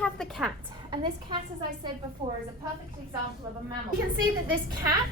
have the cat, and this cat, as I said before, is a perfect example of a mammal. You can see that this cat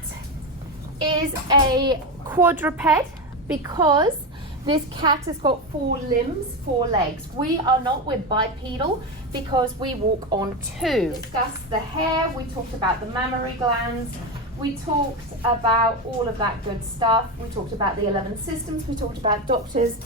is a quadruped because this cat has got 4 limbs, 4 legs. We are not, we're bipedal because we walk on 2. We discussed the hair, we talked about the mammary glands, we talked about all of that good stuff. We talked about the 11 systems, we talked about doctors,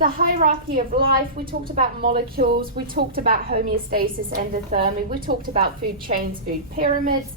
the hierarchy of life, we talked about molecules, we talked about homeostasis, endothermy, we talked about food chains, food pyramids,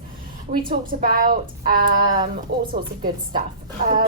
we talked about all sorts of good stuff.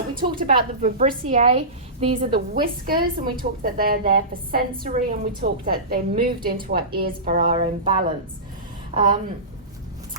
We talked about the vibrissae. These are the whiskers, and we talked that they're there for sensory, and we talked that they moved into our ears for our own balance.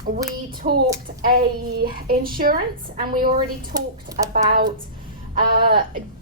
We talked insurance, and we already talked about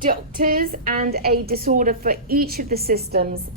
doctors and a disorder for each of the systems.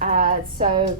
So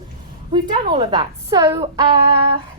we've done all of that. So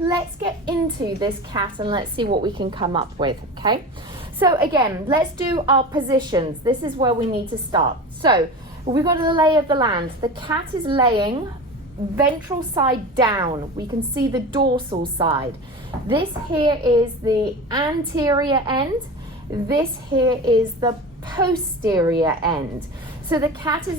let's get into this cat and let's see what we can come up with, okay? So again, let's do our positions. This is where we need to start. So we've got the lay of the land. The cat is laying ventral side down. We can see the dorsal side. This here is the anterior end. This here is the posterior end. So the cat is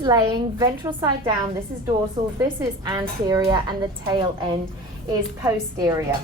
laying ventral side down. This is dorsal, this is anterior, and the tail end is posterior.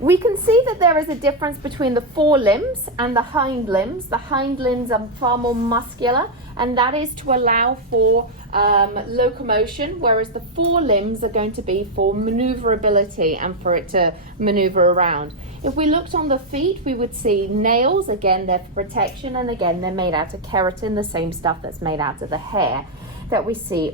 We can see that there is a difference between the forelimbs and the hind limbs. The hind limbs are far more muscular, and that is to allow for locomotion, whereas the forelimbs are going to be for maneuverability and for it to maneuver around. If we looked on the feet, we would see nails. Again, they're for protection, and again, they're made out of keratin, the same stuff that's made out of the hair that we see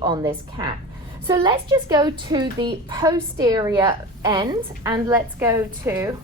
on this cat. So let's just go to the posterior end, and let's go to,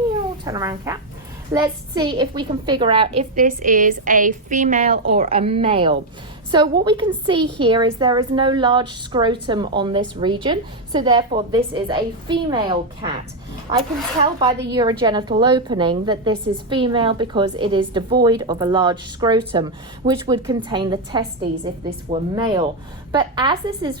turn around cat. Let's see if we can figure out if this is a female or a male. So what we can see here is there is no large scrotum on this region, so therefore this is a female cat. I can tell by the urogenital opening that this is female because it is devoid of a large scrotum, which would contain the testes if this were male. But as this is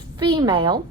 female,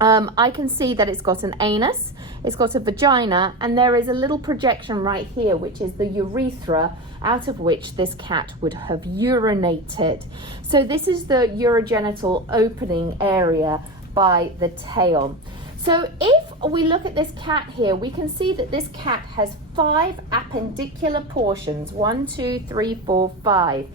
I can see that it's got an anus, it's got a vagina, and there is a little projection right here, which is the urethra, out of which this cat would have urinated. So this is the urogenital opening area by the tail. So if we look at this cat here, we can see that this cat has 5 appendicular portions. 1, 2, 3, 4, 5.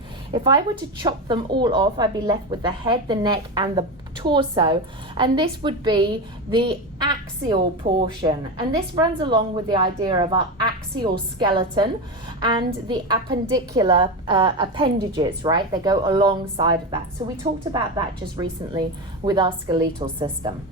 If I were to chop them all off, I'd be left with the head, the neck, and the torso, and this would be the axial portion. And this runs along with the idea of our axial skeleton and the appendicular appendages, right? They go alongside of that. So we talked about that just recently with our skeletal system.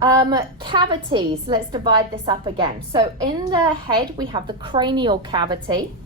Cavities, let's divide this up again. So in the head, we have the cranial cavity.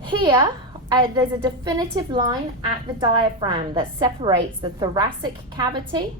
Here, there's a definitive line at the diaphragm that separates the thoracic cavity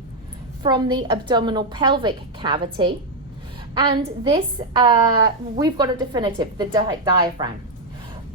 from the abdominal pelvic cavity. And this, we've got a definitive, the diaphragm.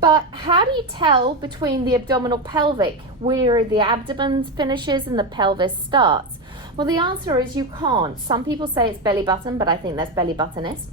But how do you tell between the abdominal pelvic where the abdomen finishes and the pelvis starts? Well, the answer is you can't. Some people say it's belly button, but I think that's belly buttonist.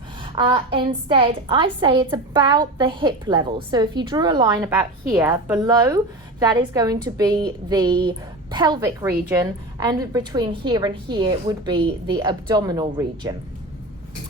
Instead, I say it's about the hip level. So if you drew a line about here, below, that is going to be the pelvic region, and between here and here would be the abdominal region.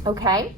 Okay?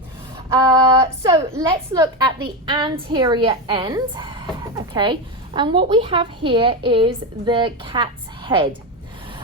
So let's look at the anterior end. Okay? And what we have here is the cat's head.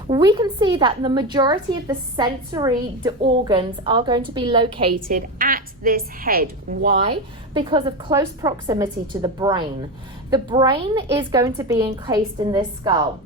We can see that the majority of the sensory organs are going to be located at this head. Why? Because of close proximity to the brain. The brain is going to be encased in this skull.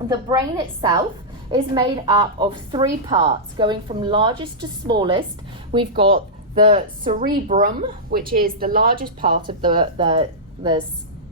The brain itself is made up of 3 parts, going from largest to smallest. We've got the cerebrum, which is the largest part of the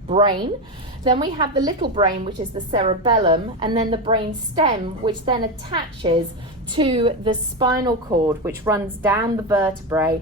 brain. Then we have the little brain, which is the cerebellum, and then the brain stem, which then attaches to the spinal cord, which runs down the vertebrae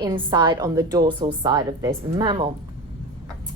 inside on the dorsal side of this mammal.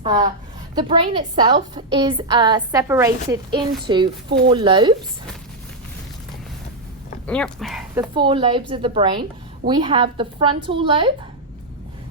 The brain itself is separated into 4 lobes. the 4 lobes of the brain. We have the frontal lobe,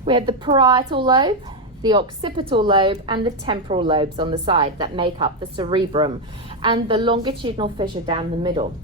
we have the parietal lobe, the occipital lobe, and the temporal lobes on the side that make up the cerebrum, and the longitudinal fissure down the middle.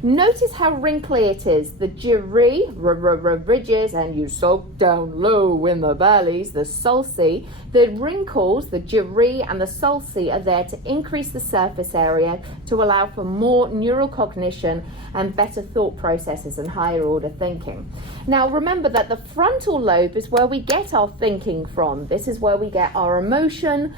Notice how wrinkly it is. The gyri, ridges, and you soak down low in the valleys, the sulci. The wrinkles, the gyri and the sulci, are there to increase the surface area to allow for more neural cognition and better thought processes and higher order thinking. Now remember that the frontal lobe is where we get our thinking from. This is where we get our emotion,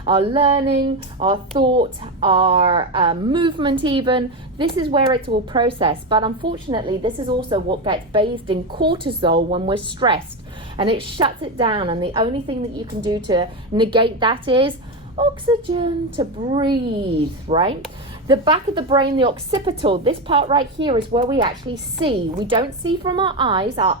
our learning, our thought, our movement even. This is where it's all processed, but unfortunately this is also what gets bathed in cortisol when we're stressed, and it shuts it down, and the only thing that you can do to negate that is oxygen, to breathe, right? The back of the brain, the occipital, this part right here is where we actually see. We don't see from our eyes. Our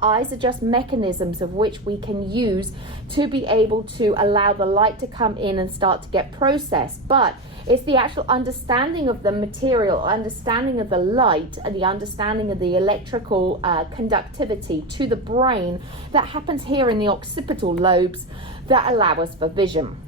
eyes are just mechanisms of which we can use to be able to allow the light to come in and start to get processed. But it's the actual understanding of the material, understanding of the light, and the understanding of the electrical conductivity to the brain that happens here in the occipital lobes that allow us for vision.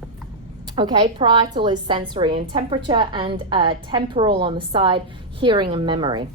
Okay, parietal is sensory and temperature, and temporal on the side, hearing and memory.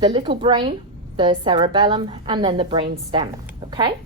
The little brain, the cerebellum, and then the brain stem. Okay,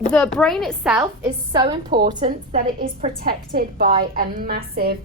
the brain itself is so important that it is protected by a massive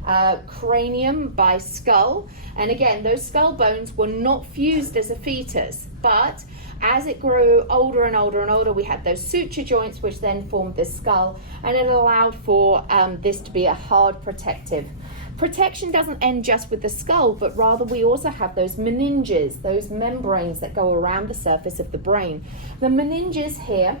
cranium, by skull. And again, those skull bones were not fused as a fetus, but as it grew older and older and older, we had those suture joints, which then formed this skull, and it allowed for this to be a hard protective. Protection doesn't end just with the skull, but rather we also have those meninges, those membranes that go around the surface of the brain. The meninges here,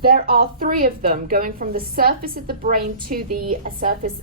there are 3 of them going from the surface of the brain to the surface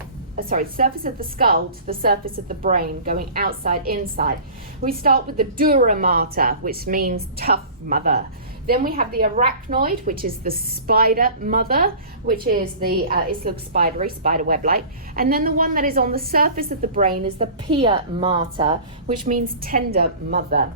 of the skull to the surface of the brain, going outside, inside. We start with the dura mater, which means tough mother. Then we have the arachnoid, which is the spider mother, which is the, it looks spidery, spider web-like. And then the one that is on the surface of the brain is the pia mater, which means tender mother.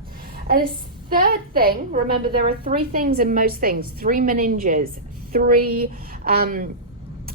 And this third thing, remember there are 3 things in most things, 3 meninges, 3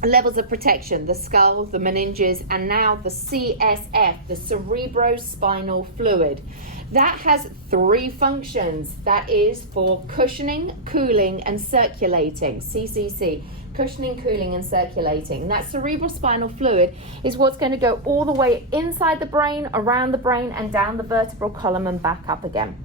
levels of protection: the skull, the meninges, and now the CSF, the cerebrospinal fluid. That has 3 functions. That is for cushioning, cooling, and circulating. CCC, cushioning, cooling, and circulating. And that cerebrospinal fluid is what's going to go all the way inside the brain, around the brain, and down the vertebral column and back up again.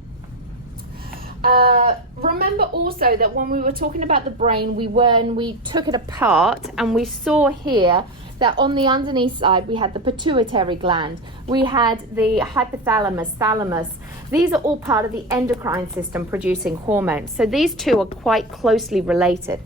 Remember also that when we were talking about the brain, when we took it apart, and we saw here that on the underneath side we had the pituitary gland, we had the hypothalamus, thalamus. These are all part of the endocrine system producing hormones. So these 2 are quite closely related.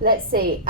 Let's see.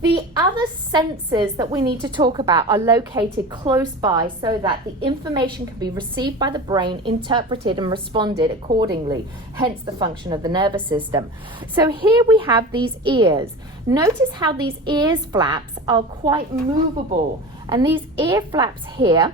The other senses that we need to talk about are located close by so that the information can be received by the brain, interpreted and responded accordingly, hence the function of the nervous system. So here we have these ears. Notice how these ears flaps are quite movable, and these ear flaps here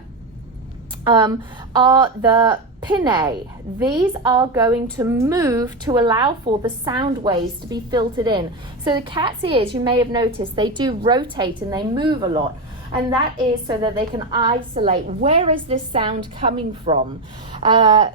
are the pinnae. These are going to move to allow for the sound waves to be filtered in. So the cat's ears, you may have noticed, they do rotate and they move a lot. And that is so that they can isolate where is this sound coming from.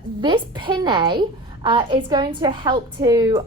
This pinnae is going to help to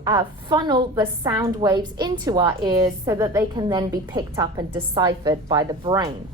funnel the sound waves into our ears so that they can then be picked up and deciphered by the brain.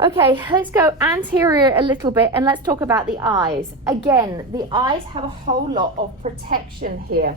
Okay, let's go anterior a little bit and let's talk about the eyes. Again, the eyes have a whole lot of protection here.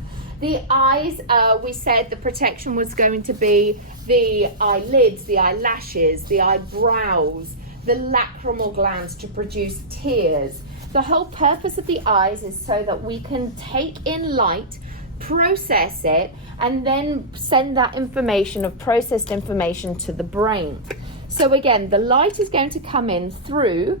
The eyes, we said the protection was going to be the eyelids, the eyelashes, the eyebrows, the lacrimal glands to produce tears. The whole purpose of the eyes is so that we can take in light, process it, and then send that information of processed information to the brain. So again, the light is going to come in through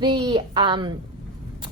the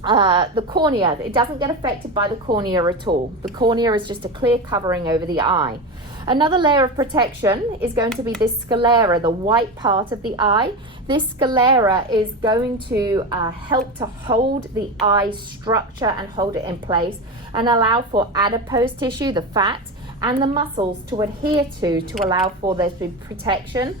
the cornea. It doesn't get affected by the cornea at all. The cornea is just a clear covering over the eye. Another layer of protection is going to be this sclera, the white part of the eye. This sclera is going to help to hold the eye structure and hold it in place and allow for adipose tissue, the fat, and the muscles to adhere to allow for there to be protection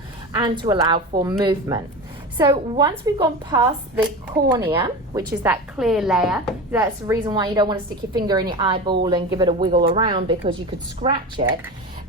and to allow for movement. So once we've gone past the cornea, which is that clear layer, that's the reason why you don't want to stick your finger in your eyeball and give it a wiggle around, because you could scratch it.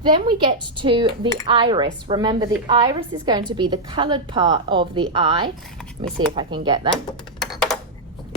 Then we get to the iris. Remember, the iris is going to be the colored part of the eye. Let me see if I can get that.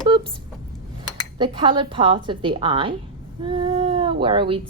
Oops. The colored part of the eye. Where are we?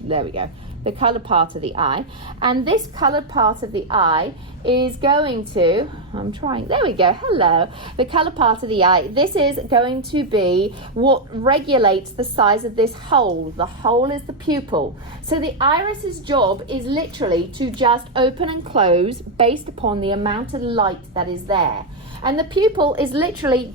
There we go. The colored part of the eye. And this colored part of the eye is going to, there we go, hello. The colored part of the eye, this is going to be what regulates the size of this hole. The hole is the pupil. So the iris's job is literally to just open and close based upon the amount of light that is there. And the pupil is literally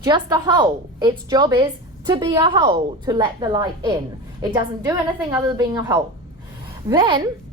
just a hole. Its job is to be a hole, to let the light in. It doesn't do anything other than being a hole. Then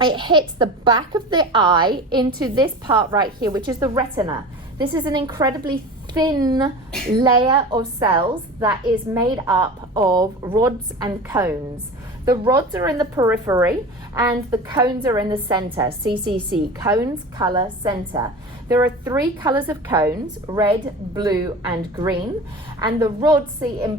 it hits the back of the eye into this part right here, which is the retina. This is an incredibly thin layer of cells that is made up of rods and cones. The rods are in the periphery and the cones are in the center. CCC, cones, color, center. There are 3 colors of cones, red, blue, and green, and the rods see in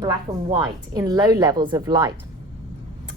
black and white in low levels of light.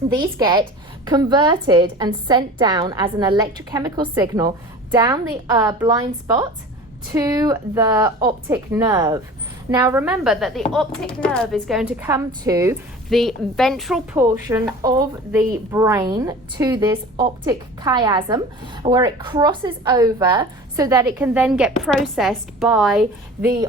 These get converted and sent down as an electrochemical signal down the blind spot to the optic nerve. Now remember that the optic nerve is going to come to the ventral portion of the brain, to this optic chiasm, where it crosses over so that it can then get processed by the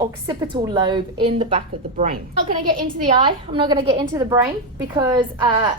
occipital lobe in the back of the brain. I'm not going to get into the eye, I'm not going to get into the brain, because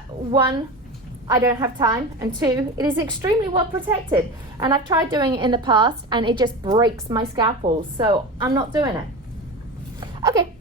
1, I don't have time, and 2, it is extremely well protected, and I've tried doing it in the past and it just breaks my scalpel, so I'm not doing it. Okay,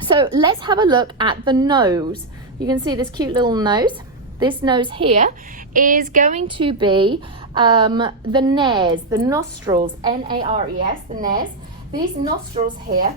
so let's have a look at the nose. You can see this cute little nose. This nose here is going to be the nares, the nostrils, N-A-R-E-S, the nares. These nostrils here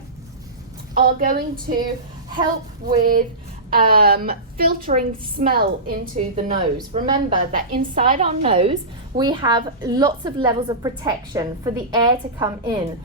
are going to help with filtering smell into the nose. Remember that inside our nose we have lots of levels of protection for the air to come in.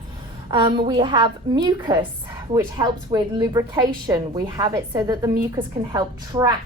We have mucus, which helps with lubrication. We have it so that the mucus can help trap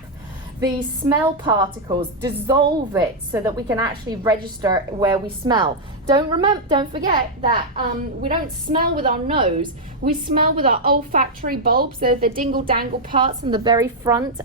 the smell particles, dissolve it so that we can actually register where we smell. Don't forget that we don't smell with our nose. We smell with our olfactory bulbs. They're the dingle-dangle parts in the very front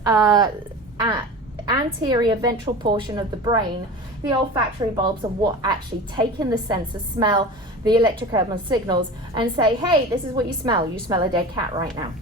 anterior ventral portion of the brain. The olfactory bulbs are what actually take in the sense of smell, the electrochemical signals, and say, hey, this is what you smell. You smell a dead cat right now.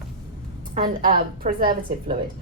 And preservative fluid.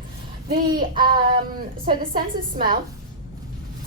So the sense of smell,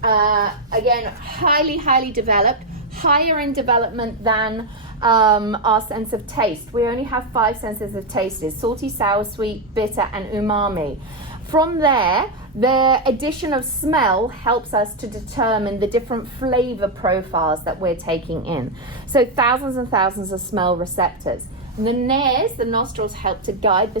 again, highly developed, higher in development than our sense of taste. We only have 5 senses of taste: salty, sour, sweet, bitter, and umami. From there, the addition of smell helps us to determine the different flavor profiles that we're taking in. So thousands and thousands of smell receptors. And the nares, the nostrils, help to guide the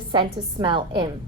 scent of smell in.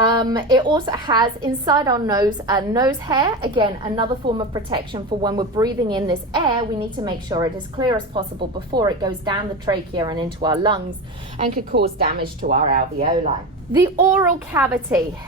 It also has inside our nose a nose hair. Again, another form of protection for when we're breathing in this air. We need to make sure it is clear as possible before it goes down the trachea and into our lungs and could cause damage to our alveoli. The oral cavity.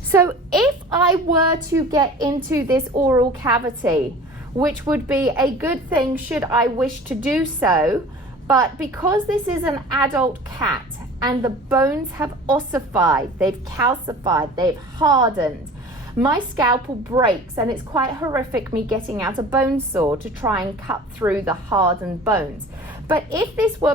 So if I were to get into this oral cavity, which would be a good thing should I wish to do so, but because this is an adult cat and the bones have ossified, they've calcified, they've hardened, my scalpel breaks, and it's quite horrific me getting out a bone saw to try and cut through the hardened bones. But if this were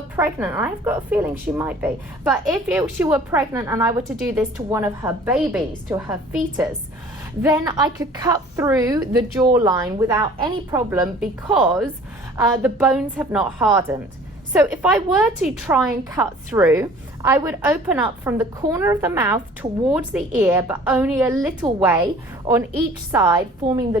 pregnant, and I've got a feeling she might be, but if she were pregnant and I were to do this to one of her babies, to her fetus, then I could cut through the jawline without any problem because the bones have not hardened. So if I were to try and cut through, I would open up from the corner of the mouth towards the ear, but only a little way on each side, forming the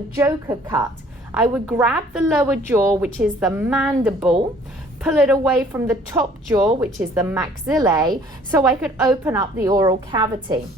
Joker cut. I would grab the lower jaw, which is the mandible, pull it away from the top jaw, which is the maxillae, so I could open up the oral cavity.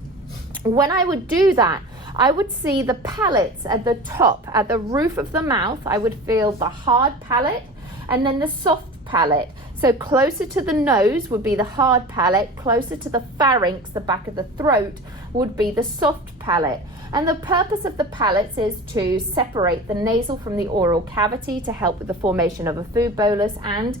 When I would do that, I would see the palates at the top, at the roof of the mouth. I would feel the hard palate and then the soft palate. So closer to the nose would be the hard palate, closer to the pharynx, the back of the throat, would be the soft palate. And the purpose of the palates is to separate the nasal from the oral cavity to help with the formation of a food bolus and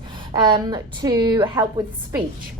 to help with speech.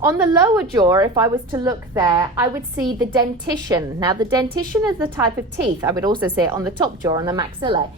On the lower jaw, if I was to look there, I would see the dentition. Now, the dentition is the type of teeth. I would also see it on the top jaw, on the maxillae.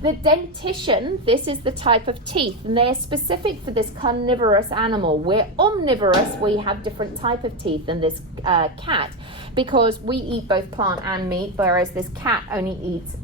The dentition, this is the type of teeth, and they're specific for this carnivorous animal. We're omnivorous, we have different type of teeth than this cat, because we eat both plant and meat, whereas this cat only eats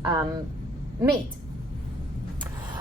meat.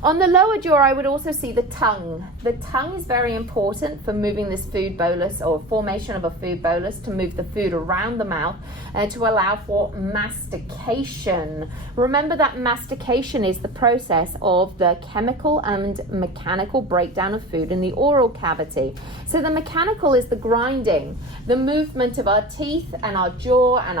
On the lower jaw, I would also see the tongue. The tongue is very important for moving this food bolus or formation of a food bolus, to move the food around the mouth and to allow for mastication. Remember that mastication is the process of the chemical and mechanical breakdown of food in the oral cavity. So the mechanical is the grinding, the movement of our teeth and our jaw and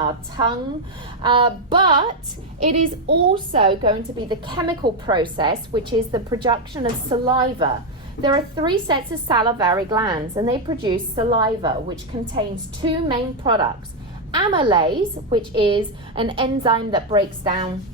our tongue, but it is also going to be the chemical process, which is the production of saliva. There are 3 sets of salivary glands, and they produce saliva, which contains 2 main products. Amylase, which is an enzyme that breaks down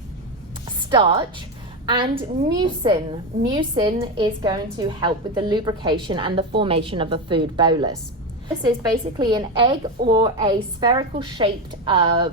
starch, and mucin. Mucin is going to help with the lubrication and the formation of a food bolus. This is basically an egg or a spherical shaped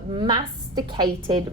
masticated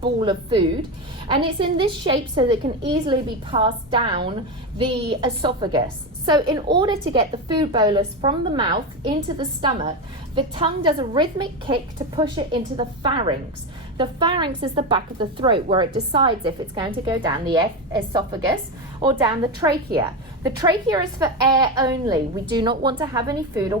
ball of food, and it's in this shape so that it can easily be passed down the esophagus. So in order to get the food bolus from the mouth into the stomach, the tongue does a rhythmic kick to push it into the pharynx. The pharynx is the back of the throat, where it decides if it's going to go down the esophagus or down the trachea. The trachea is for air only. We do not want to have any food or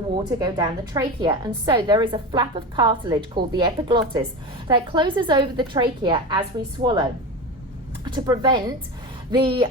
water go down the trachea, and so there is a flap of cartilage called the epiglottis that closes over the trachea as we swallow to prevent the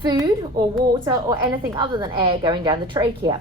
food or water or anything other than air going down the trachea.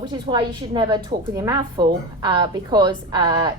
Which is why you should never talk with your mouth full, because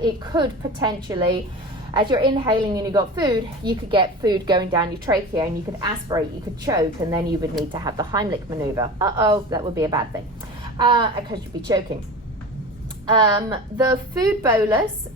it could potentially, as you're inhaling and you've got food, you could get food going down your trachea and you could aspirate, you could choke, and then you would need to have the Heimlich maneuver. That would be a bad thing, because you'd be choking. The food bolus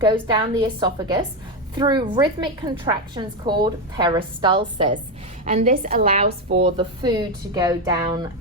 goes down the esophagus through rhythmic contractions called peristalsis, and this allows for the food to go down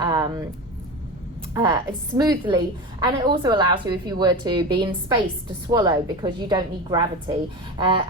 smoothly, and it also allows you, if you were to be in space, to swallow, because you don't need gravity.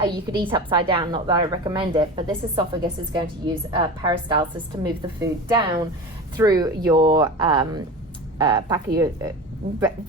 You could eat upside down, not that I recommend it, but this esophagus is going to use peristalsis to move the food down through your back of your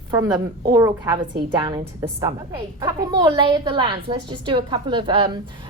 from the oral cavity down into the stomach. Okay, a couple more lay of the lambs. Let's just do a couple of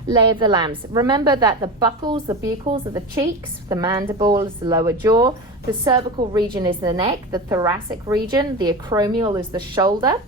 lay of the lambs. Remember that the buccals, the buccals are the cheeks, the mandible is the lower jaw, the cervical region is the neck, the thoracic region, the acromial is the shoulder,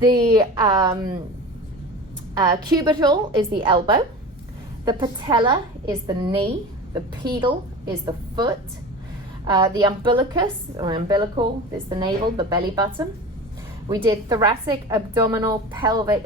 the cubital is the elbow, the patella is the knee, the pedal is the foot, the umbilicus, or umbilical, is the navel, the belly button. We did thoracic, abdominal, pelvic,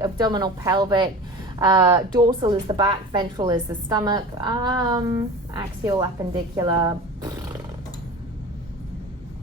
dorsal is the back, ventral is the stomach, axial, appendicular,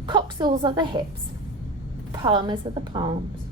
coxals are the hips, palmars are the palms.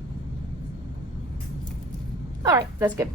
All right, that's good.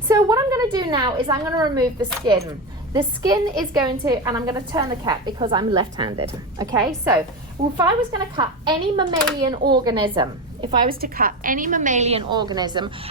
So what I'm going to do now is I'm going to remove the skin. The skin is going to, and I'm going to turn the cat because I'm left-handed. Okay, so if I was going to cut any mammalian organism,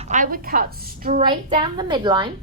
I would cut straight down the midline.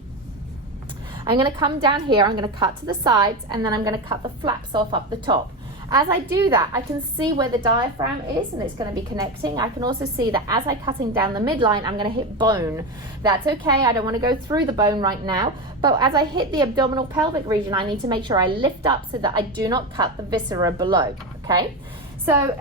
I'm going to come down here, I'm going to cut to the sides, and then I'm going to cut the flaps off up the top. As I do that, I can see where the diaphragm is, and it's going to be connecting. I can also see that as I'm cutting down the midline, I'm going to hit bone. That's okay, I don't want to go through the bone right now, but as I hit the abdominal pelvic region, I need to make sure I lift up so that I do not cut the viscera below, okay? So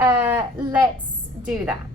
let's do that.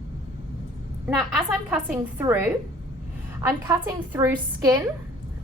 Now, as I'm cutting through skin,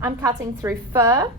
I'm cutting through fur,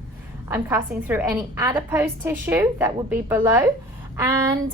I'm cutting through any adipose tissue that would be below, and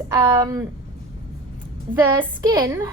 the skin,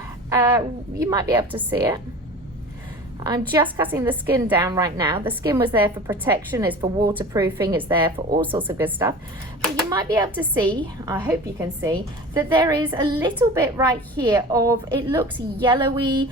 you might be able to see it. I'm just cutting the skin down right now. The skin was there for protection, it's for waterproofing, it's there for all sorts of good stuff. But you might be able to see, I hope you can see, that there is a little bit right here of, it looks yellowy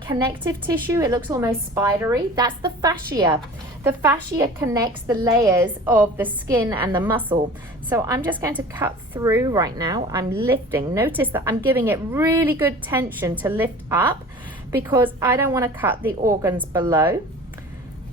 connective tissue. It looks almost spidery. That's the fascia. The fascia connects the layers of the skin and the muscle. So I'm just going to cut through right now. I'm lifting. Notice that I'm giving it really good tension to lift up, because I don't want to cut the organs below.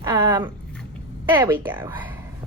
There we go.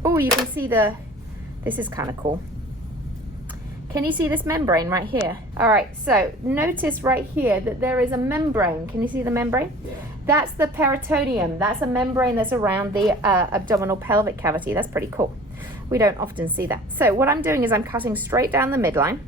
Oh, you can see this is kind of cool. Can you see this membrane right here? All right, so notice right here that there is a membrane. Can you see the membrane? Yeah. That's the peritoneum. That's a membrane that's around the abdominal pelvic cavity. That's pretty cool. We don't often see that. So what I'm doing is I'm cutting straight down the midline,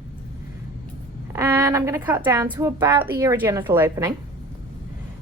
and I'm going to cut down to about the urogenital opening.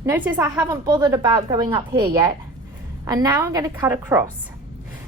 Notice I haven't bothered about going up here yet. And now I'm going to cut across.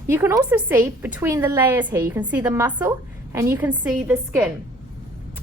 You can also see between the layers here, you can see the muscle and you can see the skin.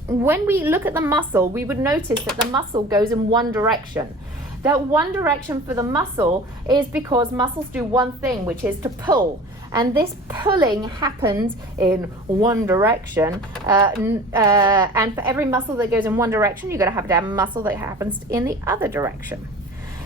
When we look at the muscle, we would notice that the muscle goes in one direction. That one direction for the muscle is because muscles do one thing, which is to pull. And this pulling happens in one direction. And for every muscle that goes in one direction, you're going to have a muscle that happens in the other direction.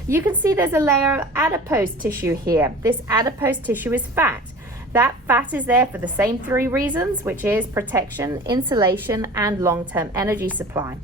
You can see there's a layer of adipose tissue here. This adipose tissue is fat. That fat is there for the same three reasons, which is protection, insulation, and long-term energy supply.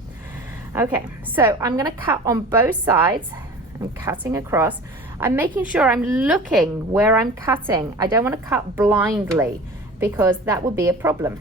Okay, so I'm going to cut on both sides. I'm cutting across. I'm making sure I'm looking where I'm cutting. I don't want to cut blindly because that would be a problem.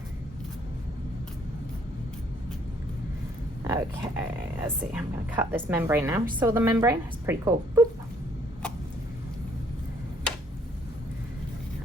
Okay, let's see. I'm going to cut this membrane now. You saw the membrane? It's pretty cool. Boop.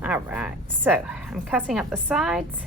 All right, so I'm cutting up the sides.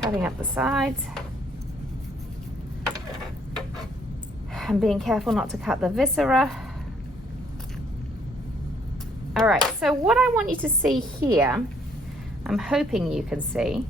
Cutting up the sides. I'm being careful not to cut the viscera. All right, so what I want you to see here, I'm hoping you can see,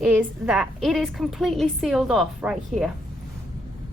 is that it is completely sealed off right here.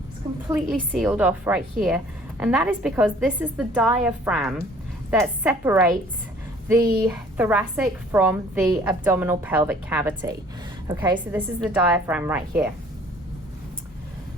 It's completely sealed off right here. And that is because this is the diaphragm that separates the thoracic from the abdominal pelvic cavity. Okay, so this is the diaphragm right here.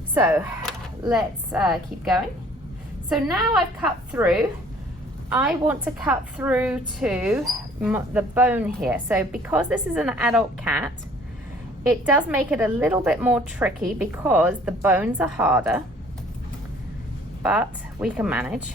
So let's keep going. So now I've cut through. I want to cut through to the bone here. So because this is an adult cat, it does make it a little bit more tricky because the bones are harder, but we can manage.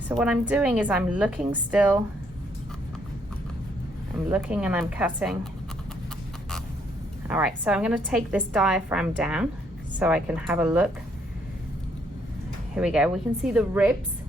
So what I'm doing is I'm looking still. I'm looking and I'm cutting. All right, so I'm going to take this diaphragm down so I can have a look. Here we go. We can see the ribs.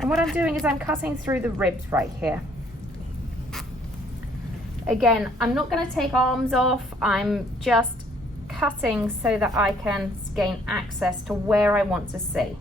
And what I'm doing is I'm cutting through the ribs right here. Again, I'm not going to take arms off. I'm just cutting so that I can gain access to where I want to see.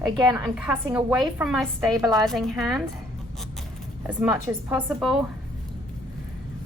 Again, I'm cutting away from my stabilizing hand as much as possible.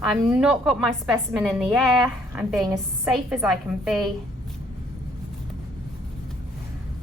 I've not got my specimen in the air. I'm being as safe as I can be.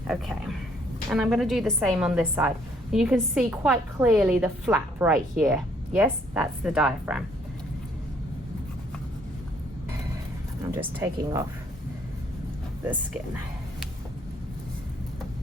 Okay, and I'm going to do the same on this side. You can see quite clearly the flap right here. Yes, that's the diaphragm. I'm just taking off the skin.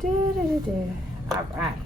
All right,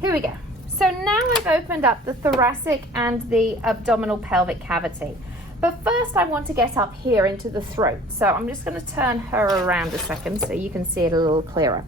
here we go. So now I've opened up the thoracic and the abdominal pelvic cavity. But first I want to get up here into the throat. So I'm just going to turn her around a second so you can see it a little clearer.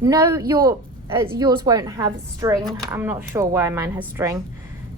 No, yours won't have string. I'm not sure why mine has string,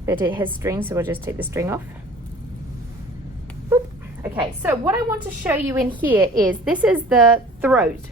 but it has string, so we'll just take the string off. Boop. Okay, so what I want to show you in here is, this is the throat.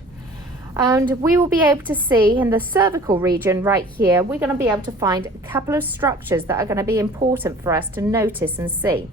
And we will be able to see in the cervical region right here, we're going to be able to find a couple of structures that are going to be important for us to notice and see.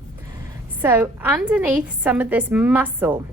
So underneath some of this muscle,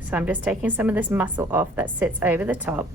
so I'm just taking some of this muscle off that sits over the top,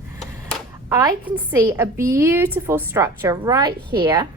I can see a beautiful structure right here.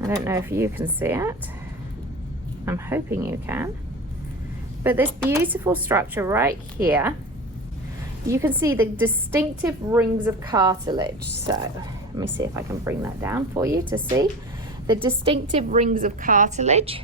I don't know if you can see it. I'm hoping you can. But this beautiful structure right here, you can see the distinctive rings of cartilage. So let me see if I can bring that down for you to see. The distinctive rings of cartilage.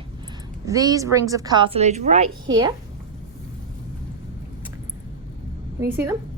These rings of cartilage right here. Can you see them?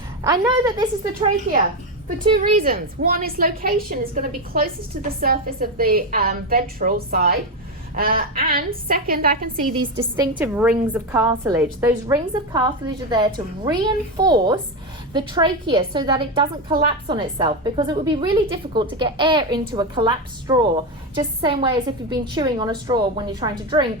I know that this is the trachea for two reasons. One, its location is going to be closest to the surface of the ventral side. And second, I can see these distinctive rings of cartilage. Those rings of cartilage are there to reinforce the trachea so that it doesn't collapse on itself, because it would be really difficult to get air into a collapsed straw. Just the same way as if you've been chewing on a straw when you're trying to drink,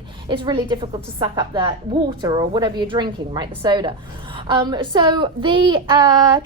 it's really difficult to suck up that water or whatever you're drinking, right, the soda. So the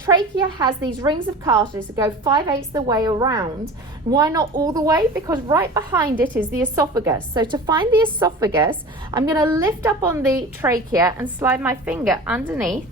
trachea has these rings of cartilage that go 5/8 the way around. Why not all the way? Because right behind it is the esophagus. So to find the esophagus, I'm going to lift up on the trachea and slide my finger underneath,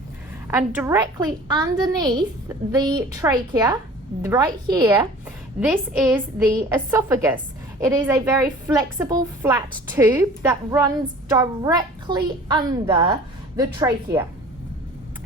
and directly underneath the trachea, right here, this is the esophagus. It is a very flexible, flat tube that runs directly under the trachea.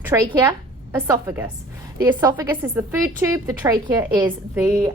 Trachea, esophagus. The esophagus is the food tube, the trachea is the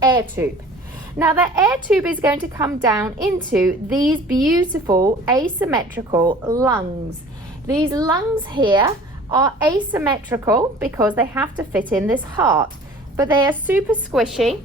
air tube. Now that air tube is going to come down into these beautiful asymmetrical lungs. These lungs here are asymmetrical because they have to fit in this heart, but they are super squishy,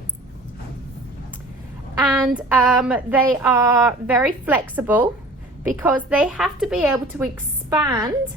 and they are very flexible because they have to be able to expand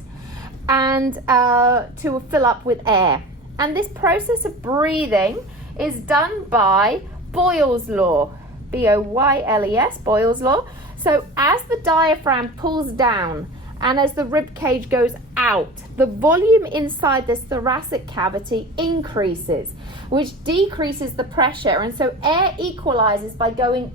and to fill up with air. And this process of breathing is done by Boyle's law, B-O-Y-L-E-S, Boyle's law. So as the diaphragm pulls down and as the rib cage goes out, the volume inside this thoracic cavity increases, which decreases the pressure, and so air equalizes by going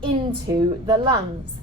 into the lungs.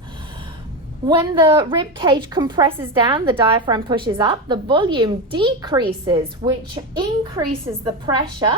When the rib cage compresses down, the diaphragm pushes up, the volume decreases, which increases the pressure,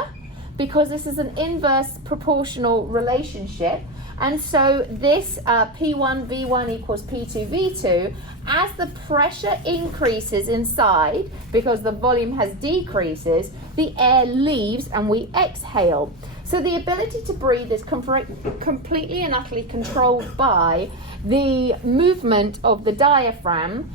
because this is an inverse proportional relationship. And so this P1 V1 equals P2 V2, as the pressure increases inside, because the volume has decreases, the air leaves and we exhale. So the ability to breathe is completely and utterly controlled by the movement of the diaphragm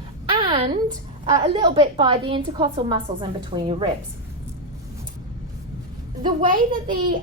and a little bit by the intercostal muscles in between your ribs. The way that the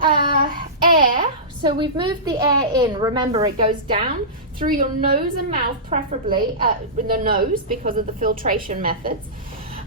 air, so we've moved the air in, remember it goes down through your nose and mouth, preferably in the nose because of the filtration methods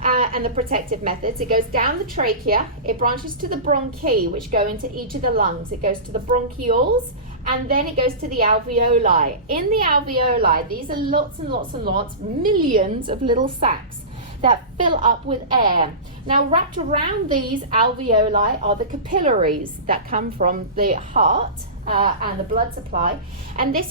and the protective methods. It goes down the trachea, it branches to the bronchi, which go into each of the lungs. It goes to the bronchioles, and then it goes to the alveoli. In the alveoli, these are lots and lots and lots, millions of little sacs that fill up with air. Now wrapped around these alveoli are the capillaries that come from the heart and the blood supply, and this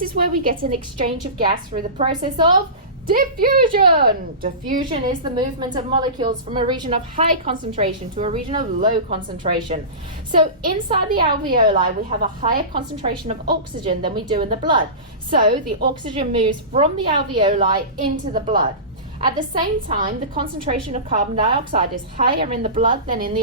is where we get an exchange of gas through the process of diffusion. Diffusion is the movement of molecules from a region of high concentration to a region of low concentration. So inside the alveoli we have a higher concentration of oxygen than we do in the blood. So the oxygen moves from the alveoli into the blood. At the same time, the concentration of carbon dioxide is higher in the blood than in the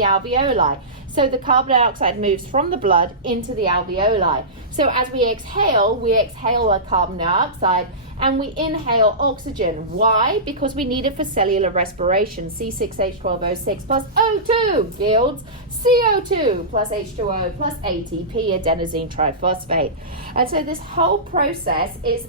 alveoli. So the carbon dioxide moves from the blood into the alveoli. So as we exhale the carbon dioxide and we inhale oxygen. Why? Because we need it for cellular respiration. C6H12O6 plus O2 yields CO2 plus H2O plus ATP, adenosine triphosphate. And so this whole process is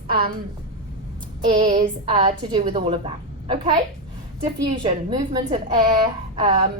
to do with all of that. Okay? Diffusion, movement of air,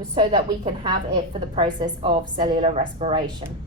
so that we can have it for the process of cellular respiration.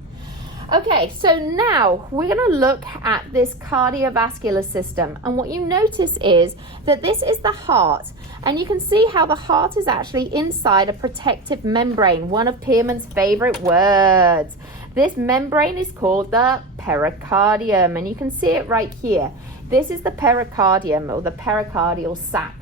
Okay, so now we're going to look at this cardiovascular system, and what you notice is that this is the heart, and you can see how the heart is actually inside a protective membrane, one of Pearman's favorite words. This membrane is called the pericardium, and you can see it right here. This is the pericardium, or the pericardial sac.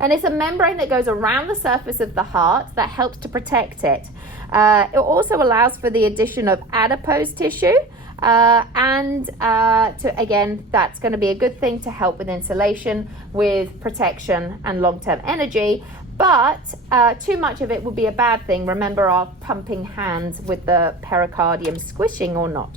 And it's a membrane that goes around the surface of the heart that helps to protect it. It also allows for the addition of adipose tissue, and again, that's going to be a good thing to help with insulation, with protection and long-term energy. But too much of it would be a bad thing. Remember our pumping hands with the pericardium squishing or not.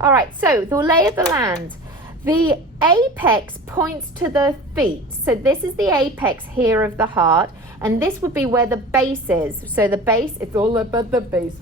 All right, so the lay of the land. The apex points to the feet. So this is the apex here of the heart, and this would be where the base is. So the base, it's all about the base,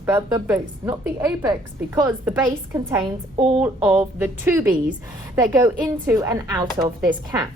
not the apex, because the base contains all of the tubies that go into and out of this cap.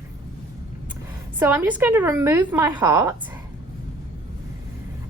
So I'm just going to remove my heart.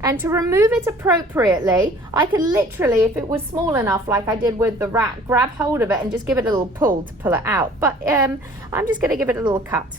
And to remove it appropriately, I could literally, if it was small enough, like I did with the rat, grab hold of it and just give it a little pull to pull it out. But I'm just going to give it a little cut.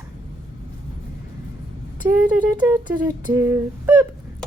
Boop.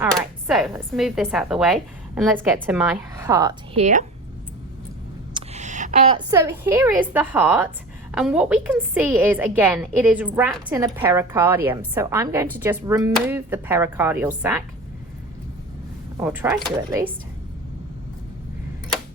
All right, so let's move this out the way and let's get to my heart here. So here is the heart. And what we can see is, again, it is wrapped in a pericardium. So I'm going to just remove the pericardial sac. Or try to at least.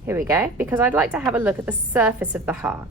Here we go, because I'd like to have a look at the surface of the heart.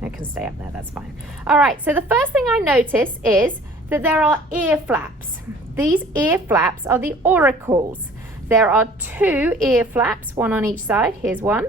It can stay up there, that's fine. All right, so the first thing I notice is that there are ear flaps. These ear flaps are the auricles. There are two ear flaps, one on each side. Here's one,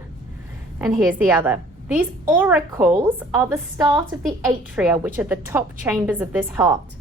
and here's the other. These auricles are the start of the atria, which are the top chambers of this heart.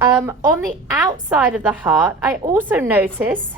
On the outside of the heart, I also notice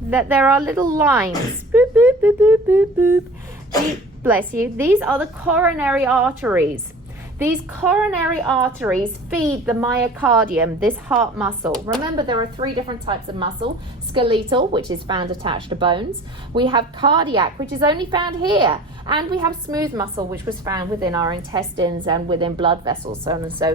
that there are little lines. Boop, boop, boop, boop, boop, boop. Bless you. These are the coronary arteries. These coronary arteries feed the myocardium, this heart muscle. Remember, there are three different types of muscle. Skeletal, which is found attached to bones. We have cardiac, which is only found here. And we have smooth muscle, which was found within our intestines and within blood vessels, so on and so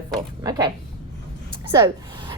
forth. Okay, so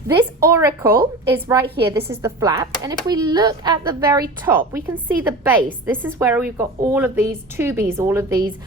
this auricle is right here. This is the flap. And if we look at the very top, we can see the base. This is where we've got all of these tubies, all of these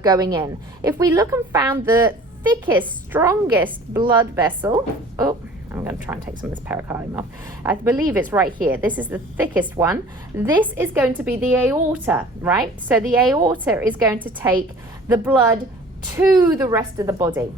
going in. If we look and found the thickest, strongest blood vessel, I'm going to try and take some of this pericardium off. I believe it's right here. This is the thickest one. This is going to be the aorta, right? So the aorta is going to take the blood to the rest of the body.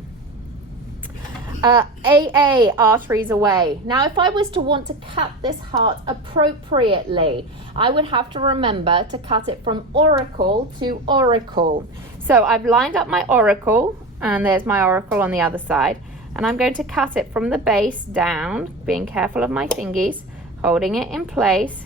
AA, arteries away. Now, if I was to want to cut this heart appropriately, I would have to remember to cut it from auricle to auricle. So I've lined up my auricle, and there's my auricle on the other side. And I'm going to cut it from the base down, being careful of my fingies, holding it in place.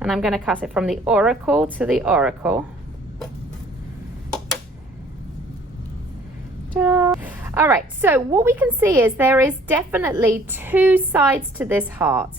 And I'm going to cut it from the auricle to the auricle. Ta-da. All right, so what we can see is there is definitely two sides to this heart.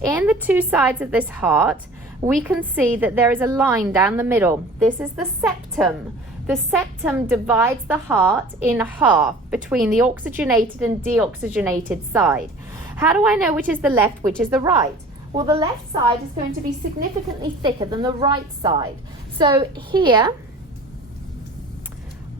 In the two sides of this heart, we can see that there is a line down the middle. This is the septum. The septum divides the heart in half between the oxygenated and deoxygenated side. How do I know which is the left, which is the right? Well, the left side is going to be significantly thicker than the right side. So here,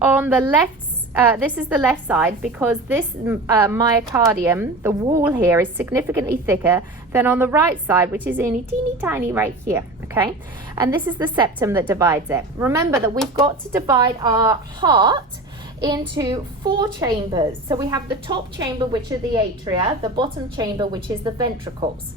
on the left this is the left side, because this myocardium, the wall here, is significantly thicker than on the right side, which is teeny tiny right here, okay? And this is the septum that divides it. Remember that we've got to divide our heart into 4 chambers. So we have the top chamber, which are the atria, the bottom chamber, which is the ventricles.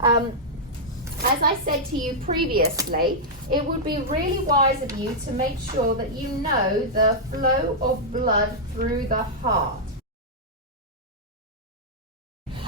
As I said to you previously, it would be really wise of you to make sure that you know the flow of blood through the heart.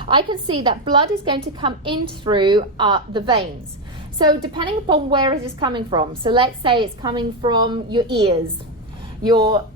I can see that blood is going to come in through the veins. So depending upon where it is coming from, so let's say it's coming from your ears, your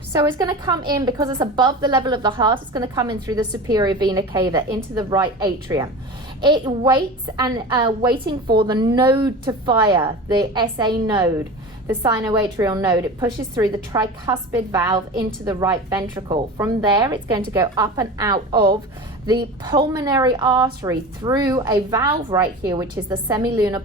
so it's going to come in, because it's above the level of the heart, it's going to come in through the superior vena cava into the right atrium. It waits and waiting for the node to fire, the SA node, the sinoatrial node. It pushes through the tricuspid valve into the right ventricle. From there, it's going to go up and out of the pulmonary artery through a valve right here, which is the semilunar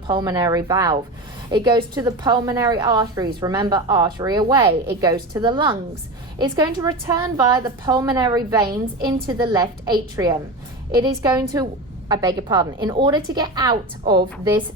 pulmonary valve. It goes to the pulmonary arteries. Remember, artery away. It goes to the lungs. It's going to return via the pulmonary veins into the left atrium. It is going to, I beg your pardon, in order to get out of this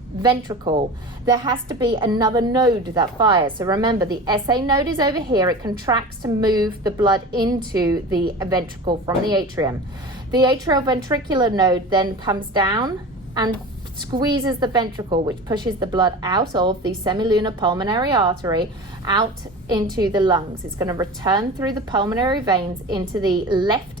ventricle, there has to be another node that fires. So remember, the SA node is over here. It contracts to move the blood into the ventricle from the atrium. The atrioventricular node then comes down and squeezes the ventricle, which pushes the blood out of the semilunar pulmonary artery out into the lungs. It's going to return through the pulmonary veins into the left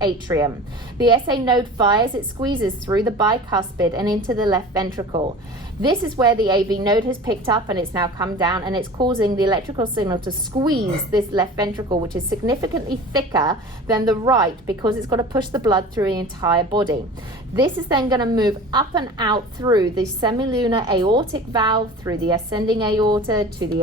atrium. The SA node fires, it squeezes through the bicuspid and into the left ventricle. This is where the AV node has picked up, and it's now come down, and it's causing the electrical signal to squeeze this left ventricle, which is significantly thicker than the right, because it's got to push the blood through the entire body. This is then going to move up and out through the semilunar aortic valve, through the ascending aorta, to the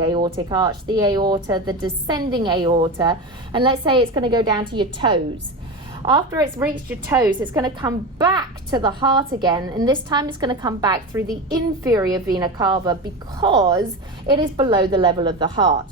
aortic arch, the aorta, the descending aorta, and let's say it's going to go down to your toes. After it's reached your toes, it's going to come back to the heart again, and this time it's going to come back through the inferior vena cava, because it is below the level of the heart.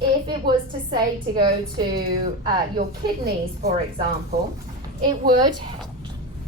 If it was to say to go to your kidneys, for example, it would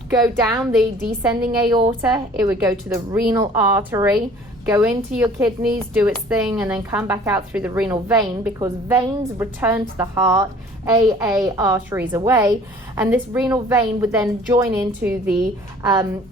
go down the descending aorta, it would go to the renal artery, go into your kidneys, do its thing, and then come back out through the renal vein, because veins return to the heart, AA arteries away, and this renal vein would then join into the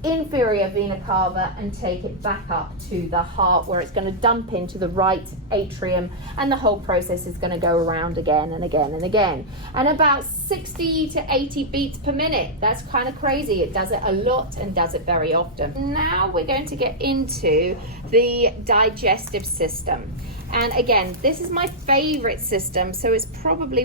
inferior vena cava and take it back up to the heart, where it's going to dump into the right atrium, and the whole process is going to go around again and again and again. And about 60 to 80 beats per minute. That's kind of crazy. It does it a lot and does it very often. Now we're going to get into the digestive system. And again, this is my favorite system, so it's probably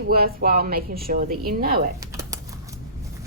worthwhile making sure that you know it.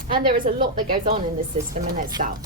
And there is a lot that goes on in this system in itself.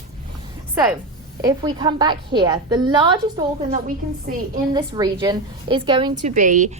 So if we come back here, the largest organ that we can see in this region is going to be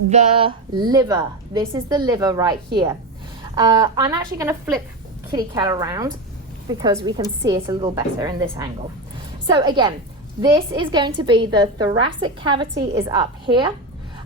the liver. This is the liver right here. I'm actually going to flip kitty cat around because we can see it a little better in this angle. So again, this is going to be the thoracic cavity is up here,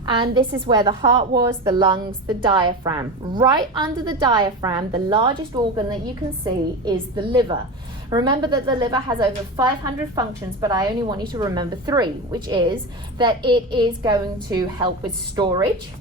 and this is where the heart was, the lungs, the diaphragm. Right under the diaphragm, the largest organ that you can see is the liver. Remember that the liver has over 500 functions, but I only want you to remember 3, which is that it is going to help with storage,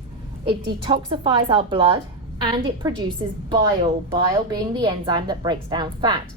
it detoxifies our blood, and it produces bile, bile being the enzyme that breaks down fat.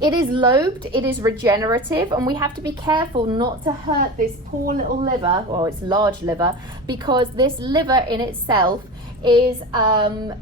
It is lobed, it is regenerative, and we have to be careful not to hurt this poor little liver, or its large liver, because this liver in itself is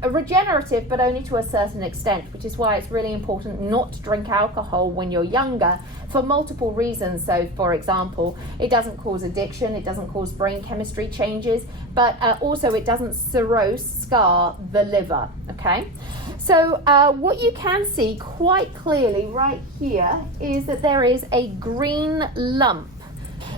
regenerative, but only to a certain extent, which is why it's really important not to drink alcohol when you're younger for multiple reasons. So, for example, it doesn't cause addiction, it doesn't cause brain chemistry changes, but also it doesn't scar the liver, okay? So what you can see quite clearly right here is that there is a green lump.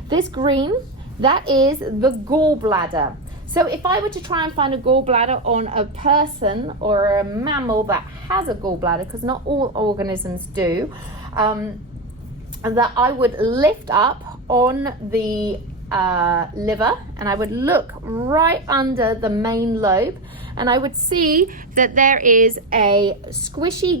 This green, that is the gallbladder. So if I were to try and find a gallbladder on a person or a mammal that has a gallbladder, because not all organisms do, that I would lift up on the liver, and I would look right under the main lobe, and I would see that there is a squishy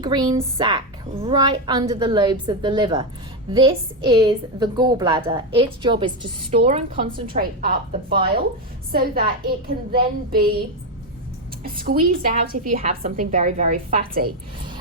green sac right under the lobes of the liver. This is the gallbladder. Its job is to store and concentrate up the bile so that it can then be squeezed out if you have something very, very fatty.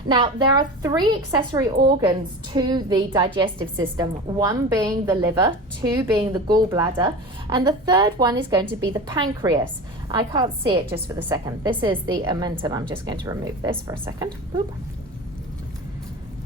Now, there are 3 accessory organs to the digestive system, 1 being the liver, 2 being the gallbladder, and the 3rd one is going to be the pancreas. I can't see it just for the second. This is the omentum. I'm just going to remove this for a second. Boop.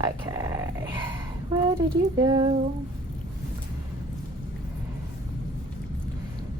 Okay, where did you go?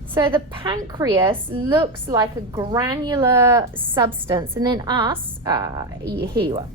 So the pancreas looks like a granular substance, and in us, here you are.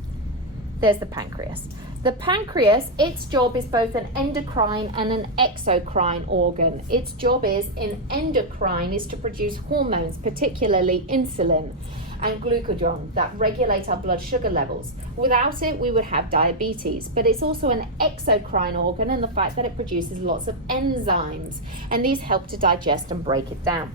There's the pancreas. The pancreas, its job is both an endocrine and an exocrine organ. Its job is, in endocrine, is to produce hormones, particularly insulin and glucagon, that regulate our blood sugar levels. Without it, we would have diabetes. But it's also an exocrine organ in the fact that it produces lots of enzymes, and these help to digest and break it down,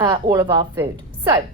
all of our food. So,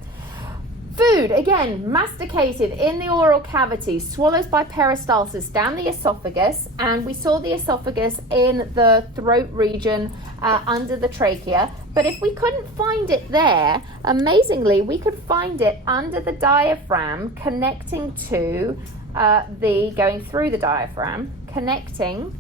food, again, masticated in the oral cavity, swallows by peristalsis down the esophagus, and we saw the esophagus in the throat region under the trachea. But if we couldn't find it there, amazingly, we could find it under the diaphragm, connecting to going through the diaphragm, connecting,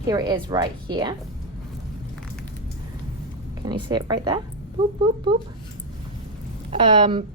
here it is right here. Can you see it right there? Boop, boop, boop.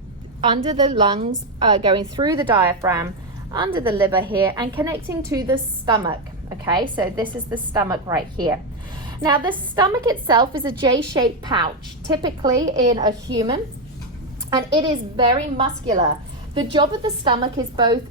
Under the lungs, going through the diaphragm, under the liver here, and connecting to the stomach. Okay, so this is the stomach right here. Now, the stomach itself is a J-shaped pouch, typically in a human, and it is very muscular. The job of the stomach is both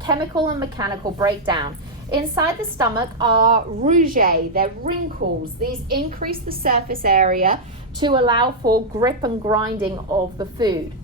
chemical and mechanical breakdown. Inside the stomach are rugae, they're wrinkles. These increase the surface area to allow for grip and grinding of the food.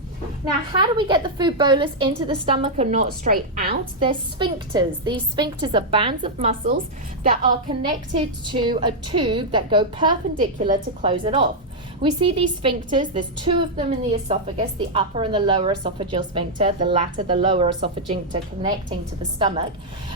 Now, how do we get the food bolus into the stomach and not straight out? They're sphincters. These sphincters are bands of muscles that are connected to a tube that go perpendicular to close it off. We see these sphincters, there's 2 of them in the esophagus, the upper and the lower esophageal sphincter, the latter, the lower esophageal connecting to the stomach.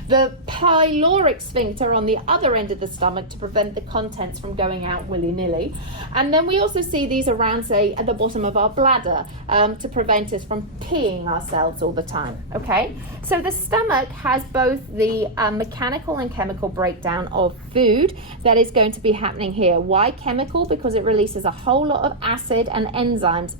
The pyloric sphincter on the other end of the stomach to prevent the contents from going out willy-nilly. And then we also see these around, say, at the bottom of our bladder to prevent us from peeing ourselves all the time, okay? So the stomach has both the mechanical and chemical breakdown of food that is going to be happening here. Why chemical? Because it releases a whole lot of acid and enzymes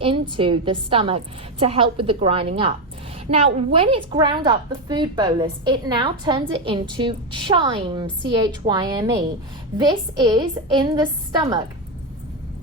into the stomach to help with the grinding up. Now, when it's ground up, the food bolus, it now turns it into chyme, C-H-Y-M-E. This is in the stomach.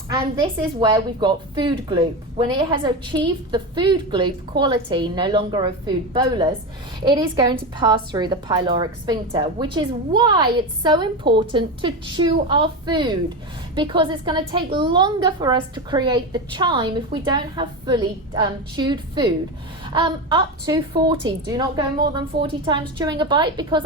And this is where we've got food gloop. When it has achieved the food gloop quality, no longer a food bolus, it is going to pass through the pyloric sphincter, which is why it's so important to chew our food, because it's going to take longer for us to create the chyme if we don't have fully chewed food. Up to 40. Do not go more than 40 times chewing a bite, because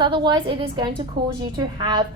otherwise it is going to cause you to have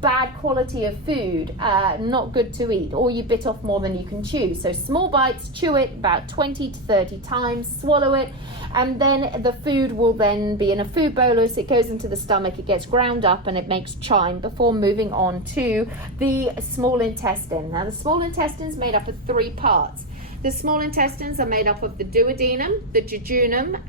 bad quality of food, not good to eat, or you bit off more than you can chew. So small bites, chew it about 20 to 30 times, swallow it, and then the food will then be in a food bolus. It goes into the stomach, it gets ground up, and it makes chyme before moving on to the small intestine. Now, the small intestine is made up of 3 parts. The small intestines are made up of the duodenum, the jejunum,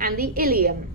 and the ileum.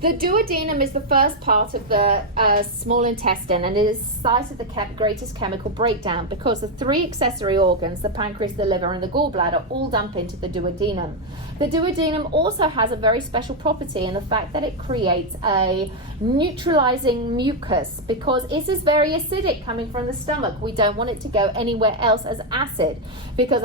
The duodenum is the first part of the small intestine, and it is the site of the greatest chemical breakdown, because the 3 accessory organs, the pancreas, the liver, and the gallbladder, all dump into the duodenum. The duodenum also has a very special property in the fact that it creates a neutralizing mucus, because it is very acidic coming from the stomach. We don't want it to go anywhere else as acid, because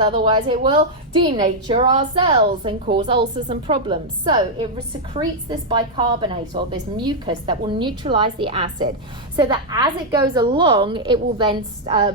otherwise it will denature our cells and cause ulcers and problems. So it secretes this bicarbonate carbonate or this mucus that will neutralize the acid, so that as it goes along, it will then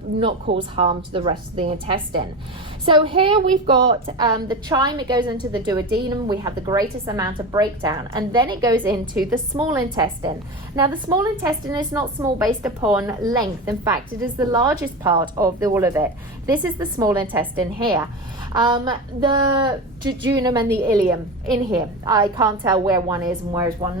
not cause harm to the rest of the intestine. So here we've got the chyme, it goes into the duodenum, we have the greatest amount of breakdown, and then it goes into the small intestine. Now the small intestine is not small based upon length, in fact it is the largest part of all of it. This is the small intestine here. The jejunum and the ileum in here. I can't tell where one is and where is one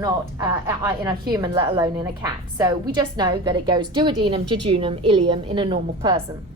not in a human, let alone in a cat. So we just know that it goes duodenum, jejunum, ileum in a normal person.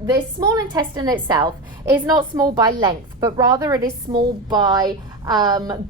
The small intestine itself is not small by length, but rather it is small by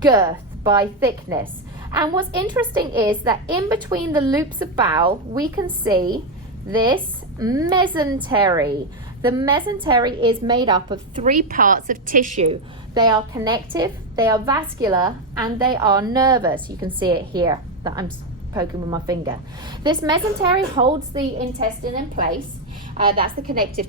girth, by thickness. And what's interesting is that in between the loops of bowel, we can see this mesentery. The mesentery is made up of 3 parts of tissue. They are connective, they are vascular, and they are nervous. You can see it here that I'm poking with my finger. This mesentery holds the intestine in place. That's the connective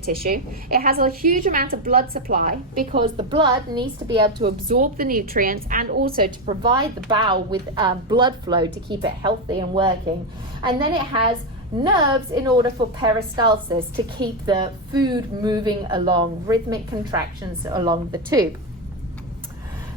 tissue. It has a huge amount of blood supply because the blood needs to be able to absorb the nutrients and also to provide the bowel with blood flow to keep it healthy and working. And then it has nerves in order for peristalsis to keep the food moving along, rhythmic contractions along the tube.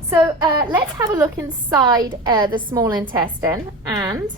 So let's have a look inside the small intestine and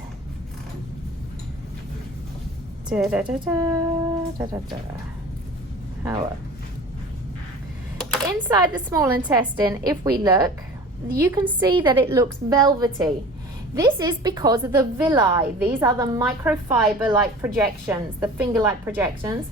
inside the small intestine, if we look, you can see that it looks velvety. This is because of the villi. These are the microfiber-like projections, the finger-like projections,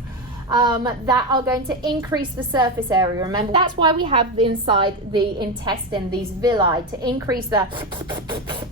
that are going to increase the surface area. Remember, that's why we have inside the intestine these villi, to increase the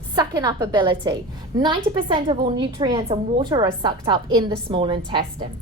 sucking up ability. 90% of all nutrients and water are sucked up in the small intestine.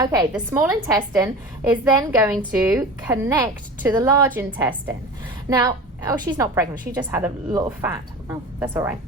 Okay, the small intestine is then going to connect to the large intestine. Now, oh, she's not pregnant, she just had a lot of fat. Oh, that's all right.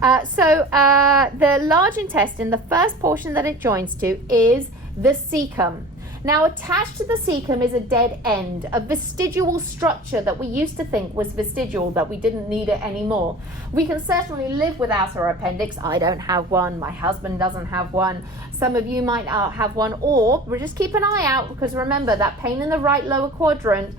The large intestine, the first portion that it joins to is the cecum. Now, attached to the cecum is a dead end, a vestigial structure that we used to think was vestigial, that we didn't need it anymore. We can certainly live without our appendix. I don't have one. My husband doesn't have one. Some of you might have one, or we'll just keep an eye out, because remember that pain in the right lower quadrant,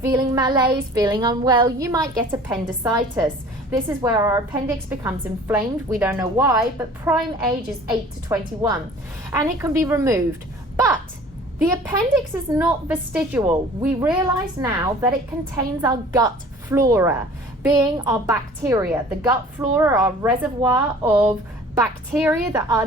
feeling malaise, feeling unwell, you might get appendicitis. This is where our appendix becomes inflamed. We don't know why, but prime age is 8 to 21, and it can be removed. But the appendix is not vestigial. We realize now that it contains our gut flora, being our bacteria. The gut flora are a reservoir of bacteria that are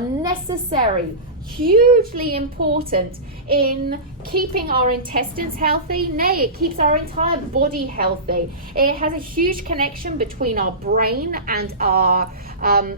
necessary, hugely important in keeping our intestines healthy. Nay, it keeps our entire body healthy. It has a huge connection between our brain and our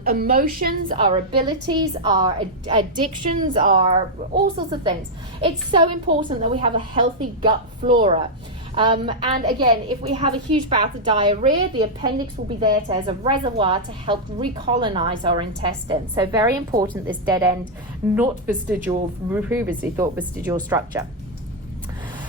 emotions, our abilities, our addictions, our all sorts of things. It's so important that we have a healthy gut flora. And again, if we have a huge bout of diarrhea, the appendix will be there as a reservoir to help recolonize our intestines. So very important, this dead end, not vestigial, previously thought vestigial structure.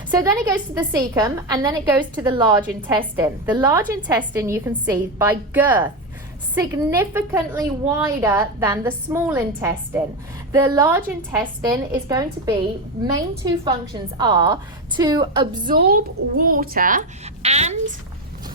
So then it goes to the cecum, and then it goes to the large intestine. The large intestine, you can see by girth, significantly wider than the small intestine. The large intestine is going to be, main 2 functions are to absorb water and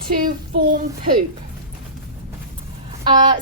to form poop.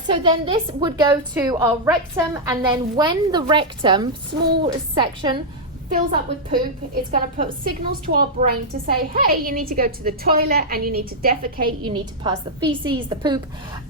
So then this would go to our rectum, and then when the rectum, small section, fills up with poop, it's going to put signals to our brain to say, hey, you need to go to the toilet and you need to defecate, you need to pass the feces, the poop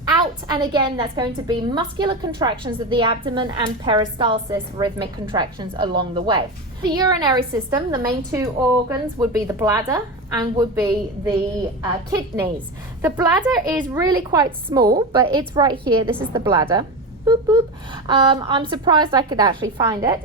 out. And again, that's going to be muscular contractions of the abdomen and peristalsis, rhythmic contractions along the way. The urinary system, the main 2 organs would be the bladder and would be the kidneys. The bladder is really quite small, but it's right here. This is the bladder. Boop, boop. I'm surprised I could actually find it.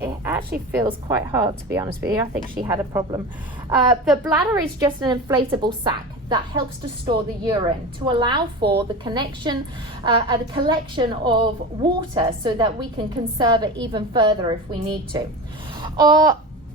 It actually feels quite hard, to be honest with you. I think she had a problem. The bladder is just an inflatable sac that helps to store the urine, to allow for the connection, the collection of water so that we can conserve it even further if we need to.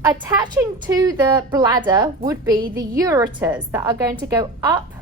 attaching to the bladder would be the ureters that are going to go up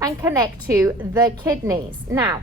and connect to the kidneys. Now,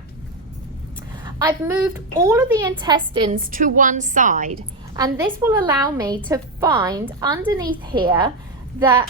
I've moved all of the intestines to one side, and this will allow me to find underneath here the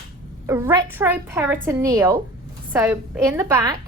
retroperitoneal. So in the back,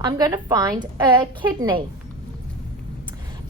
I'm going to find a kidney.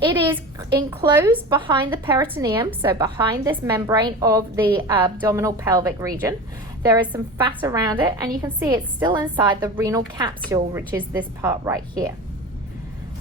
It is enclosed behind the peritoneum, so behind this membrane of the abdominal pelvic region. There is some fat around it, and you can see it's still inside the renal capsule, which is this part right here.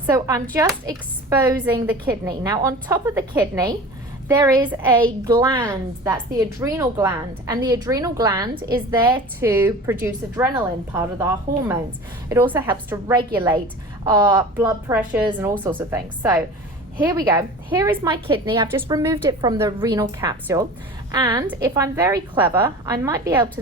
So I'm just exposing the kidney. Now on top of the kidney, there is a gland, that's the adrenal gland, and the adrenal gland is there to produce adrenaline, part of our hormones. It also helps to regulate our blood pressures and all sorts of things. So here we go. Here is my kidney. I've just removed it from the renal capsule, and if I'm very clever, I might be able to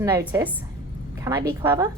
notice. Can I be clever?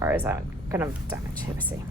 Or is that going to damage? Let's see.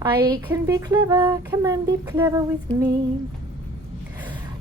I can be clever. Come on, be clever with me.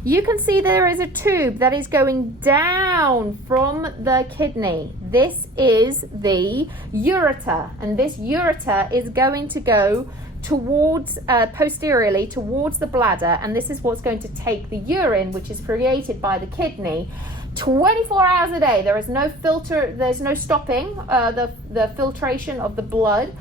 You can see there is a tube that is going down from the kidney. This is the ureter, and this ureter is going to go towards, posteriorly towards the bladder, and this is what's going to take the urine, which is created by the kidney, 24 hours a day. There is no filter, there's no stopping the filtration of the blood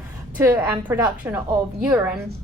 and production of urine.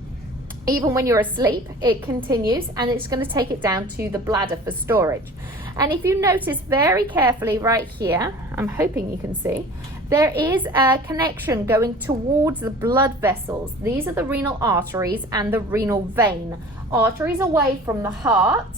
Even when you're asleep, it continues, and it's going to take it down to the bladder for storage. And if you notice very carefully right here, I'm hoping you can see, there is a connection going towards the blood vessels. These are the renal arteries and the renal vein. Arteries away from the heart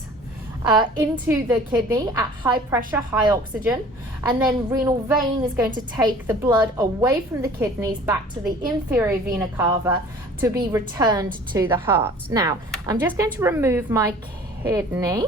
into the kidney at high pressure, high oxygen, and then renal vein is going to take the blood away from the kidneys back to the inferior vena cava to be returned to the heart. Now, I'm just going to remove my kidney.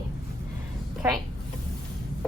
Okay.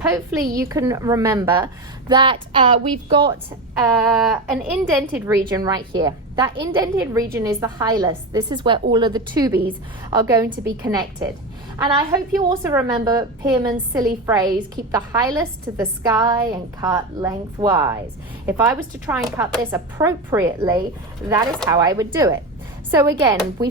Hopefully you can remember that we've got an indented region right here. That indented region is the hilus. This is where all of the tubies are going to be connected. And I hope you also remember Pearman's silly phrase, keep the hilus to the sky and cut lengthwise. If I was to try and cut this appropriately, that is how I would do it. So again, we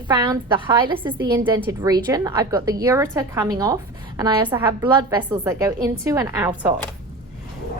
found the hilus is the indented region. I've got the ureter coming off, and I also have blood vessels that go into and out of.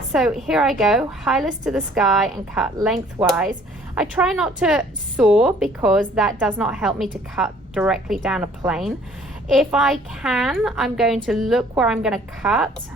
So here I go, hilus to the sky and cut lengthwise. I try not to saw because that does not help me to cut directly down a plane. If I can, I'm going to look where I'm going to cut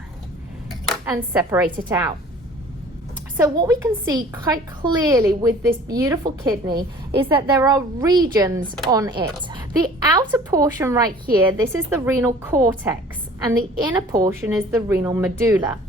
and separate it out. So what we can see quite clearly with this beautiful kidney is that there are regions on it. The outer portion right here, this is the renal cortex, and the inner portion is the renal medulla.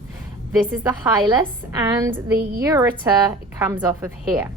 This is the hilus, and the ureter comes off of here.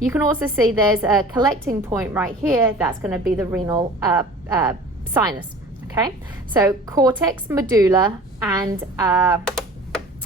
You can also see there's a collecting point right here. That's going to be the renal sinus. Okay, so cortex, medulla, and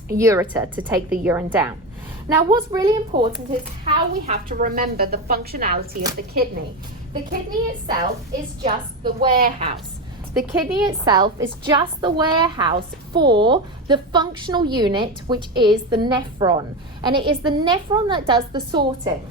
ureter to take the urine down. Now, what's really important is how we have to remember the functionality of the kidney. The kidney itself is just the warehouse. The kidney itself is just the warehouse for the functional unit, which is the nephron. And it is the nephron that does the sorting.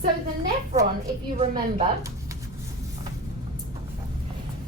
So the nephron, if you remember,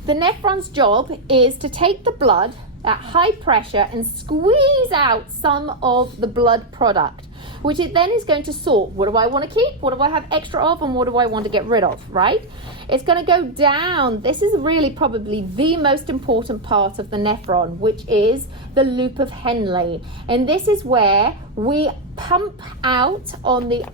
the nephron's job is to take the blood at high pressure and squeeze out some of the blood product, which it then is going to sort. What do I want to keep? What do I have extra of? And what do I want to get rid of, right? It's going to go down. This is really probably the most important part of the nephron, which is the loop of Henle. And this is where we pump out on the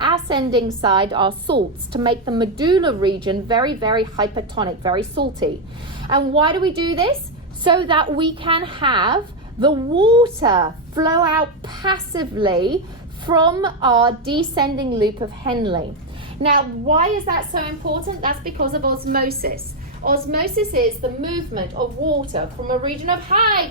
ascending side our salts to make the medulla region very, very hypertonic, very salty. And why do we do this? So that we can have the water flow out passively from our descending loop of Henle. Now, why is that so important? That's because of osmosis. Osmosis is the movement of water from a region of high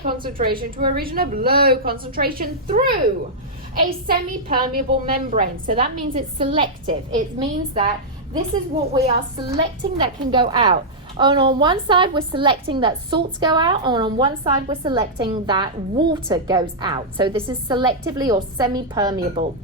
concentration to a region of low concentration through a semi-permeable membrane. So that means it's selective. It means that this is what we are selecting that can go out. And on one side, we're selecting that salts go out, and on one side, we're selecting that water goes out. So this is selectively or semi-permeable.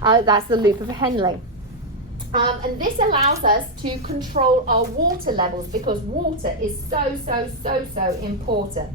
That's the loop of Henle. And this allows us to control our water levels because water is so important.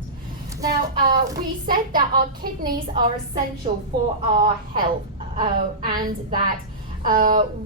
Now, we said that our kidneys are essential for our health and that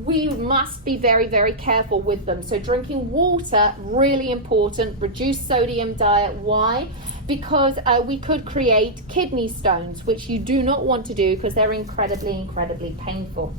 we must be very careful with them. So drinking water, really important. Reduce sodium diet. Why? Because we could create kidney stones, which you do not want to do because they're incredibly painful.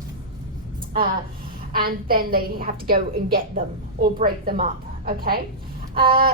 And then they have to go and get them or break them up, okay?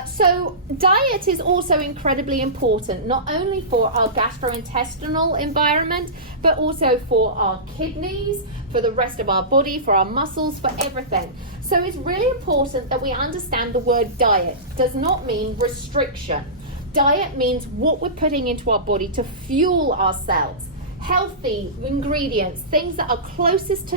So diet is also incredibly important, not only for our gastrointestinal environment, but also for our kidneys, for the rest of our body, for our muscles, for everything. So it's really important that we understand the word diet does not mean restriction. Diet means what we're putting into our body to fuel ourselves. Healthy ingredients, things that are closest to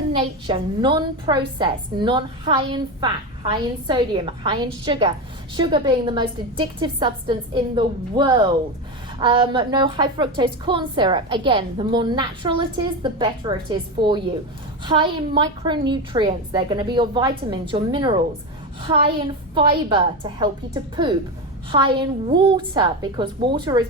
nature, non-processed, non-high in fat, high in sodium, high in sugar, sugar being the most addictive substance in the world. No high fructose corn syrup. Again, the more natural it is, the better it is for you. High in micronutrients, they're going to be your vitamins, your minerals. High in fiber to help you to poop. High in water, because water is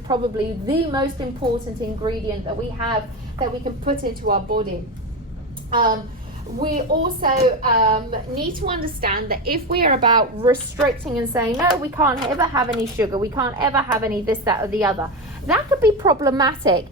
probably the most important ingredient that we have that we can put into our body. We also need to understand that if we are about restricting and saying, no, we can't ever have any sugar, we can't ever have any this, that, or the other, that could be problematic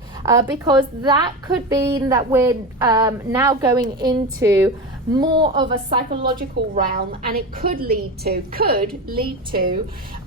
because that could mean that we're now going into more of a psychological realm, and it could lead to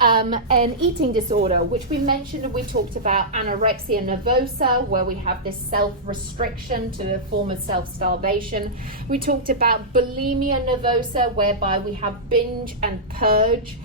an eating disorder, which we mentioned and we talked about anorexia nervosa, where we have this self-restriction to a form of self-starvation. We talked about bulimia nervosa, whereby we have binge and purge.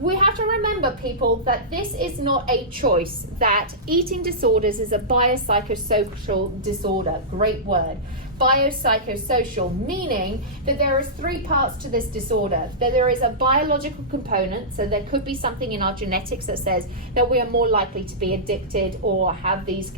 We have to remember, people, that this is not a choice, that eating disorders is a biopsychosocial disorder. Great word. Biopsychosocial, meaning that there is three parts to this disorder. That there is a biological component, so there could be something in our genetics that says that we are more likely to be addicted or have these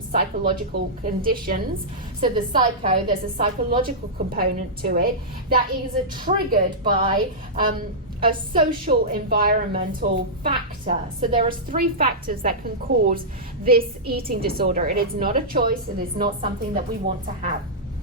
psychological conditions. So there's a psychological component to it that is triggered by a social environmental factor. So there are three factors that can cause this eating disorder. It is not a choice. It is not something that we want to have.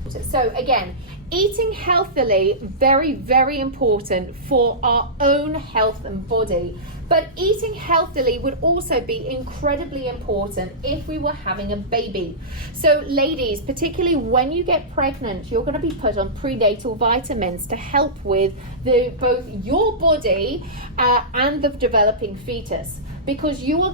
So again, eating healthily, very important for our own health and body. But eating healthily would also be incredibly important if we were having a baby. So ladies, particularly when you get pregnant, you're going to be put on prenatal vitamins to help with both your body and the developing fetus, because you are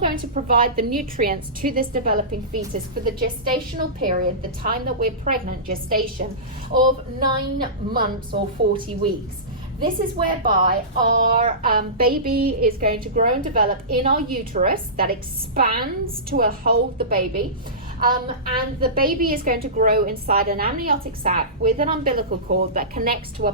going to provide the nutrients to this developing fetus for the gestational period, the time that we're pregnant, gestation, of 9 months or 40 weeks. This is whereby our baby is going to grow and develop in our uterus that expands to hold the baby. And the baby is going to grow inside an amniotic sac with an umbilical cord that connects to a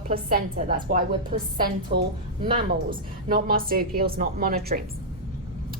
placenta. That's why we're placental mammals, not marsupials, not monotremes.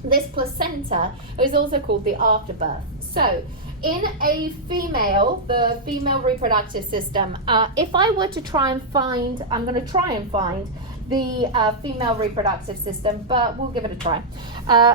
This placenta is also called the afterbirth. So in a female, the female reproductive system, if I were to try and find, I'm going to try and find the female reproductive system, but we'll give it a try.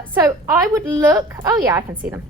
So I would look, oh yeah, I can see them.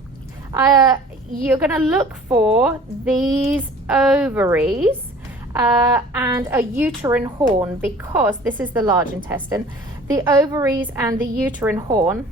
You're going to look for these ovaries and a uterine horn, because this is the large intestine. The ovaries and the uterine horn,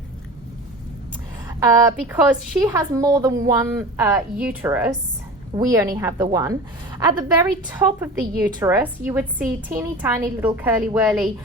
because she has more than one uterus, we only have the one. At the very top of the uterus, you would see teeny tiny little curly whirly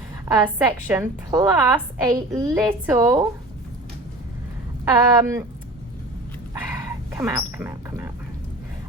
section, plus a little, come out,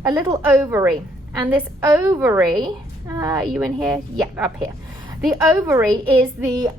a little ovary. And this ovary, are you in here? Yeah, up here. The ovary is the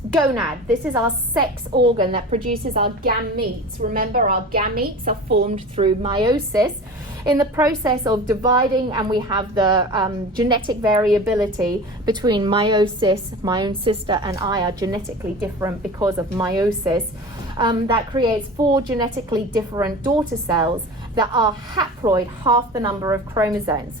gonad. This is our sex organ that produces our gametes. Remember, our gametes are formed through meiosis. in the process of dividing, and we have the genetic variability between meiosis. My own sister and I are genetically different because of meiosis. That creates 4 genetically different daughter cells that are haploid, half the number of chromosomes.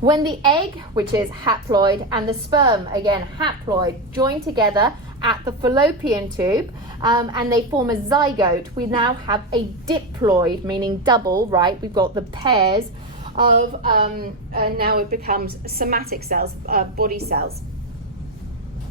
When the egg, which is haploid, and the sperm, again haploid, join together at the fallopian tube, and they form a zygote, we now have a diploid, meaning double, right? We've got the pairs of, and now it becomes somatic cells, body cells.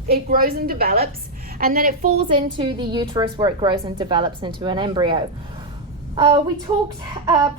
It grows and develops, and then it falls into the uterus where it grows and develops into an embryo. We talked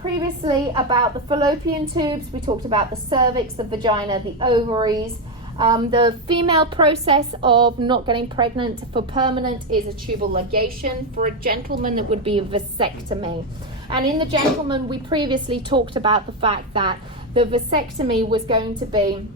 previously about the fallopian tubes. We talked about the cervix, the vagina, the ovaries. The female process of not getting pregnant for permanent is a tubal ligation. For a gentleman, it would be a vasectomy. And in the gentleman, we previously talked about the fact that the vasectomy was going to be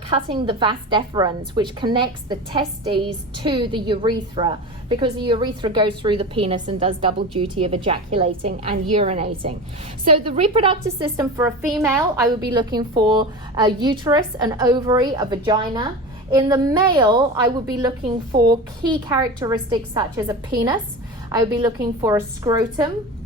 cutting the vas deferens, which connects the testes to the urethra, because the urethra goes through the penis and does double duty of ejaculating and urinating. So the reproductive system for a female, I would be looking for a uterus, an ovary, a vagina. In the male, I would be looking for key characteristics such as a penis. I would be looking for a scrotum,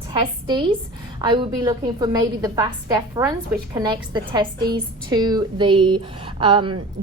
testes. I would be looking for maybe the vas deferens, which connects the testes to the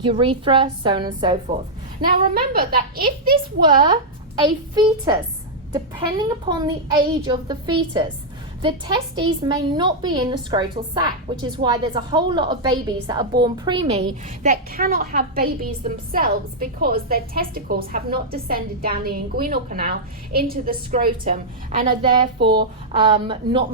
urethra, so on and so forth. Now remember that if this were a fetus, depending upon the age of the fetus, the testes may not be in the scrotal sac, which is why there's a whole lot of babies that are born preemie that cannot have babies themselves because their testicles have not descended down the inguinal canal into the scrotum and are therefore not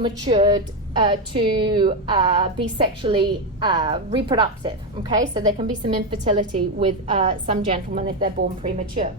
matured to be sexually reproductive. Okay, so there can be some infertility with some gentlemen if they're born premature.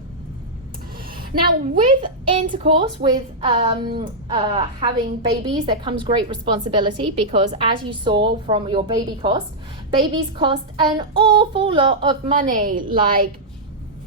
Now, with intercourse, with having babies, there comes great responsibility because, as you saw from your baby cost, babies cost an awful lot of money, like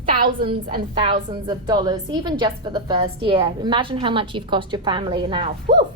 thousands and thousands of dollars, even just for the first year. Imagine how much you've cost your family now. Woo!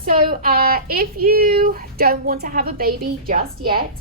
So if you don't want to have a baby just yet,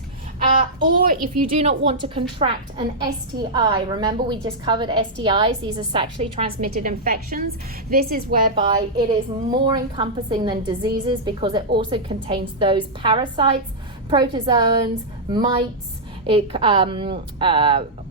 or if you do not want to contract an STI, remember we just covered STIs, these are sexually transmitted infections. This is whereby it is more encompassing than diseases because it also contains those parasites, protozoans, mites,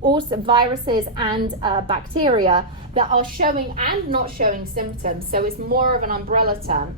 also viruses and bacteria that are showing and not showing symptoms. So it's more of an umbrella term.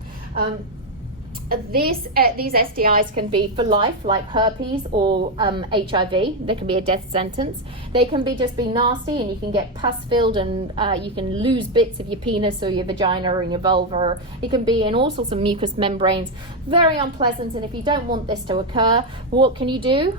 These STIs can be for life, like herpes or HIV. There can be a death sentence. They can just be nasty, and you can get pus filled, and you can lose bits of your penis or your vagina or your vulva. It can be in all sorts of mucous membranes. Very unpleasant. And if you don't want this to occur, what can you do?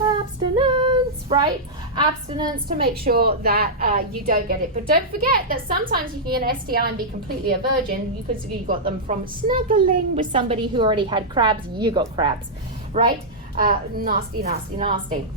Abstinence, right? Abstinence to make sure that you don't get it. But don't forget that sometimes you can get an STI and be completely a virgin because you got them from snuggling with somebody who already had crabs. You got crabs, right? Nasty, nasty, nasty.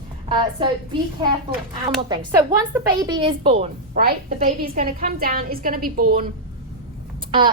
So be careful. One more thing. So once the baby is born, right? The baby is going to come down, is going to be born.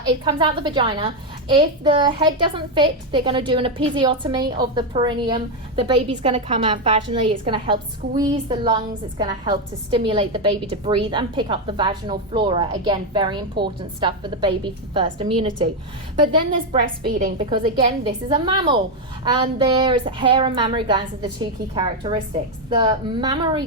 It comes out the vagina. If the head doesn't fit, they're going to do an episiotomy of the perineum. The baby's going to come out vaginally. It's going to help squeeze the lungs. It's going to help to stimulate the baby to breathe and pick up the vaginal flora. Again, very important stuff for the baby for first immunity. But then there's breastfeeding because, again, this is a mammal. And there's hair and mammary glands are the two key characteristics. The mammary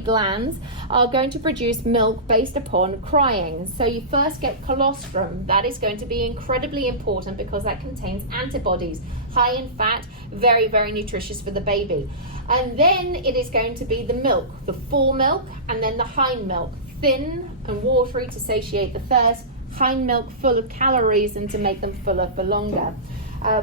glands are going to produce milk based upon crying. So you first get colostrum. That is going to be incredibly important because that contains antibodies, high in fat, very, very nutritious for the baby. And then it is going to be the milk, the fore milk, and then the hind milk, thin and watery to satiate the thirst, hind milk full of calories and to make them fuller for longer.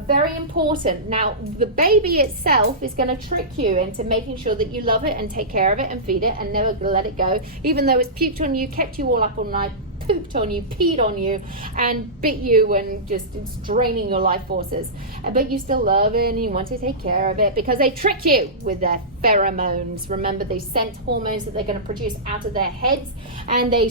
Very important. Now, the baby itself is going to trick you into making sure that you love it and take care of it and feed it and never let it go, even though it's puked on you, kept you all up all night, pooped on you, peed on you, and bit you, and just it's draining your life forces. But you still love it and you want to take care of it because they trick you with their pheromones. Remember, they scent hormones that they're going to produce out of their heads, and they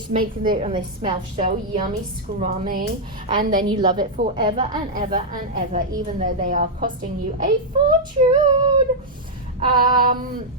make it, and they smell so yummy, scrummy, and then you love it forever and ever and ever, even though they are costing you a fortune.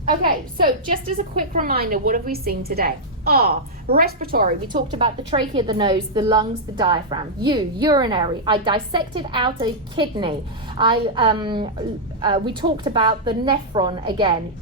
Okay, so just as a quick reminder, what have we seen today? Respiratory. We talked about the trachea, the nose, the lungs, the diaphragm. Urinary. I dissected out a kidney. We talked about the nephron again.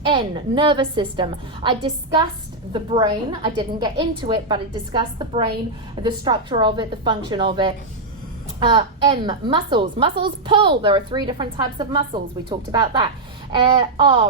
Nervous system. I discussed the brain. I didn't get into it, but I discussed the brain, the structure of it, the function of it. Muscles. Muscles pull. There are 3 different types of muscles. We talked about that.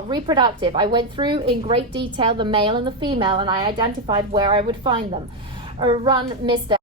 Reproductive. I went through in great detail the male and the female, and I identified where I would find them. Run, Mr.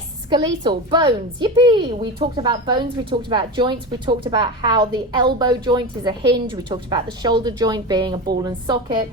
Skeletal, bones, yippee! We talked about bones, we talked about joints, we talked about how the elbow joint is a hinge, we talked about the shoulder joint being a ball and socket.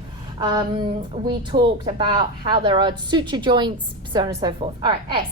We talked about how there are suture joints, so on and so forth. All right,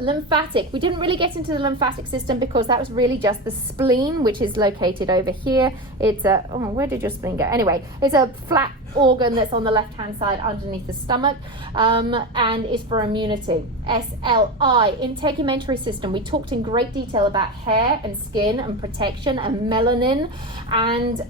lymphatic. We didn't really get into the lymphatic system because that was really just the spleen, which is located over here. It's where did your spleen go? Anyway, it's a flat organ that's on the left-hand side underneath the stomach, and is for immunity. SLI, integumentary system. We talked in great detail about hair and skin and protection and melanin and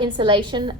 insulation.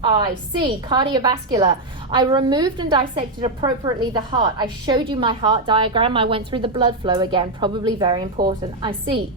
LIC, cardiovascular. I removed and dissected appropriately the heart. I showed you my heart diagram. I went through the blood flow again, probably very important. I see.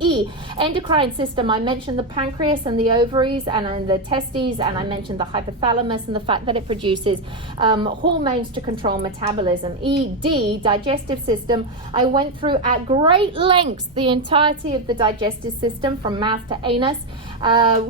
Endocrine system. I mentioned the pancreas and the ovaries and the testes, and I mentioned the hypothalamus and the fact that it produces hormones to control metabolism. ED, digestive system. I went through at great lengths the entirety of the digestive system from mouth to anus,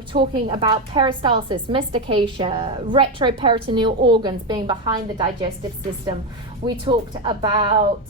talking about peristalsis, mastication, retroperitoneal organs being behind the digestive system. We talked about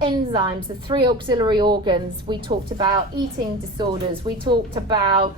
enzymes, the 3 auxiliary organs. We talked about eating disorders. We talked about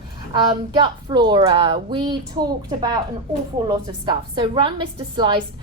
gut flora. We talked about an awful lot of stuff. So run, Mr. Sliced.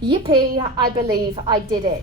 Yippee, I believe I did it.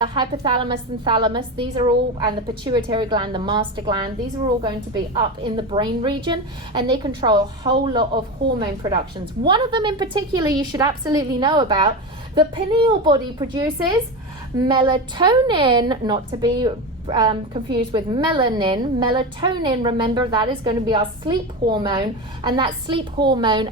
The hypothalamus and thalamus, these are all, and the pituitary gland, the master gland, these are all going to be up in the brain region, and they control a whole lot of hormone productions. One of them in particular you should absolutely know about. The pineal body produces melatonin, not to be confused with melanin. Melatonin, remember, that is going to be our sleep hormone, and that sleep hormone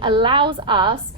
allows us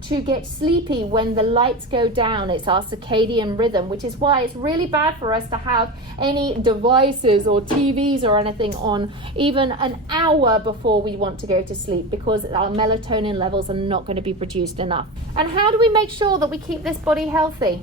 to get sleepy when the lights go down. It's our circadian rhythm, which is why it's really bad for us to have any devices or TVs or anything on even an hour before we want to go to sleep, because our melatonin levels are not going to be produced enough. And how do we make sure that we keep this body healthy?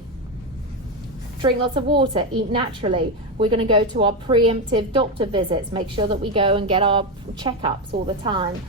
Drink lots of water, eat naturally. We're going to go to our preemptive doctor visits, make sure that we go and get our checkups all the time.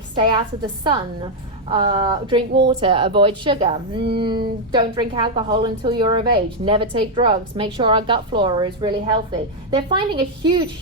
Stay out of the sun. Drink water, avoid sugar, don't drink alcohol until you're of age, never take drugs, make sure our gut flora is really healthy. They're finding a huge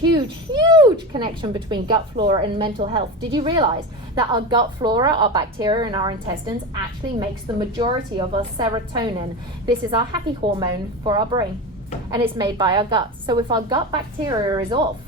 connection between gut flora and mental health. Did you realize that our gut flora, our bacteria in our intestines, actually makes the majority of our serotonin? This is our happy hormone for our brain, and it's made by our gut. So if our gut bacteria is off,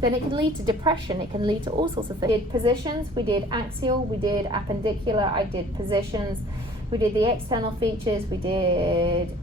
then it can lead to depression. It can lead to all sorts of things. We did positions, we did axial, we did appendicular, I did positions, we did the external features, we did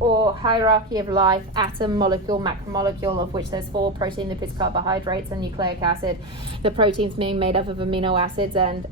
or hierarchy of life, atom, molecule, macromolecule, of which there's 4: protein, lipids, carbohydrates, and nucleic acid. The proteins being made up of amino acids and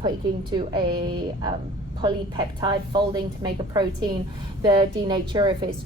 taking to a polypeptide folding to make a protein. The denature, if it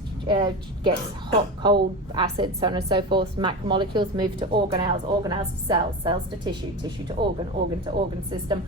gets hot, cold, acid, so on and so forth. Macromolecules move to organelles, organelles to cells, cells to tissue, tissue to organ, organ to organ system.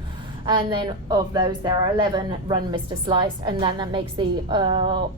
And then of those there are 11, run Mr. Sliced, and then that makes the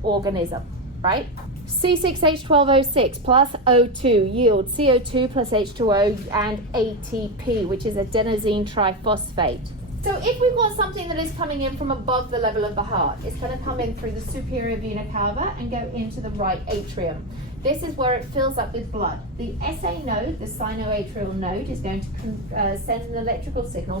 organism, right? C6H12O6 plus O2 yields CO2 plus H2O and ATP, which is adenosine triphosphate. So if we've got something that is coming in from above the level of the heart, it's going to come in through the superior vena cava and go into the right atrium. This is where it fills up with blood. The SA node, the sinoatrial node, is going to send an electrical signal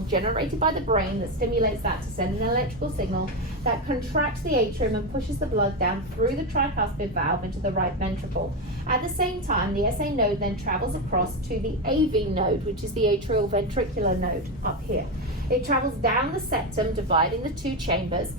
generated by the brain that stimulates that to send an electrical signal that contracts the atrium and pushes the blood down through the tricuspid valve into the right ventricle. At the same time, the SA node then travels across to the AV node, which is the atrial ventricular node up here. It travels down the septum, dividing the two chambers,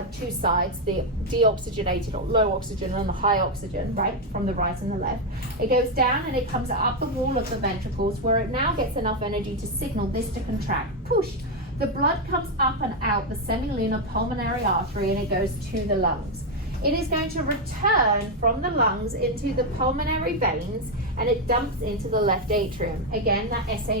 two sides, the deoxygenated or low oxygen and the high oxygen, right, from the right and the left. It goes down and it comes up the wall of the ventricles, where it now gets enough energy to signal this to contract. Push! The blood comes up and out the semilunar pulmonary artery and it goes to the lungs. It is going to return from the lungs into the pulmonary veins and it dumps into the left atrium. Again, that SA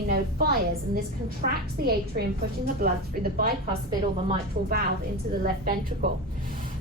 node fires and this contracts the atrium, pushing the blood through the bicuspid or the mitral valve into the left ventricle.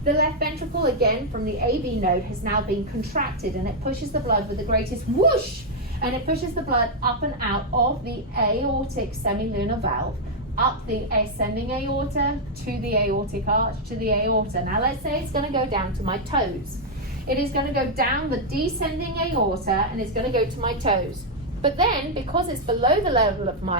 The left ventricle, again from the AV node, has now been contracted and it pushes the blood with the greatest whoosh, and it pushes the blood up and out of the aortic semilunar valve, up the ascending aorta to the aortic arch to the aorta. Now let's say it's going to go down to my toes. It is going to go down the descending aorta and it's going to go to my toes. But then, because it's below the level of my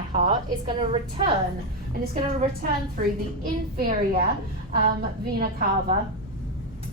heart, it's going to return, and it's going to return through the inferior vena cava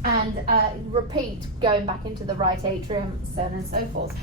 and repeat, going back into the right atrium, so on and so forth.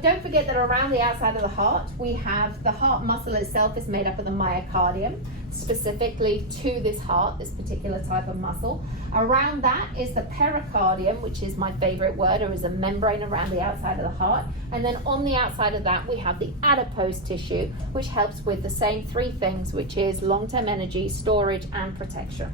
Don't forget that around the outside of the heart, we have the heart muscle itself is made up of the myocardium, specifically to this heart, this particular type of muscle. Around that is the pericardium, which is my favorite word, or is a membrane around the outside of the heart. And then on the outside of that, we have the adipose tissue, which helps with the same three things, which is long-term energy, storage, and protection.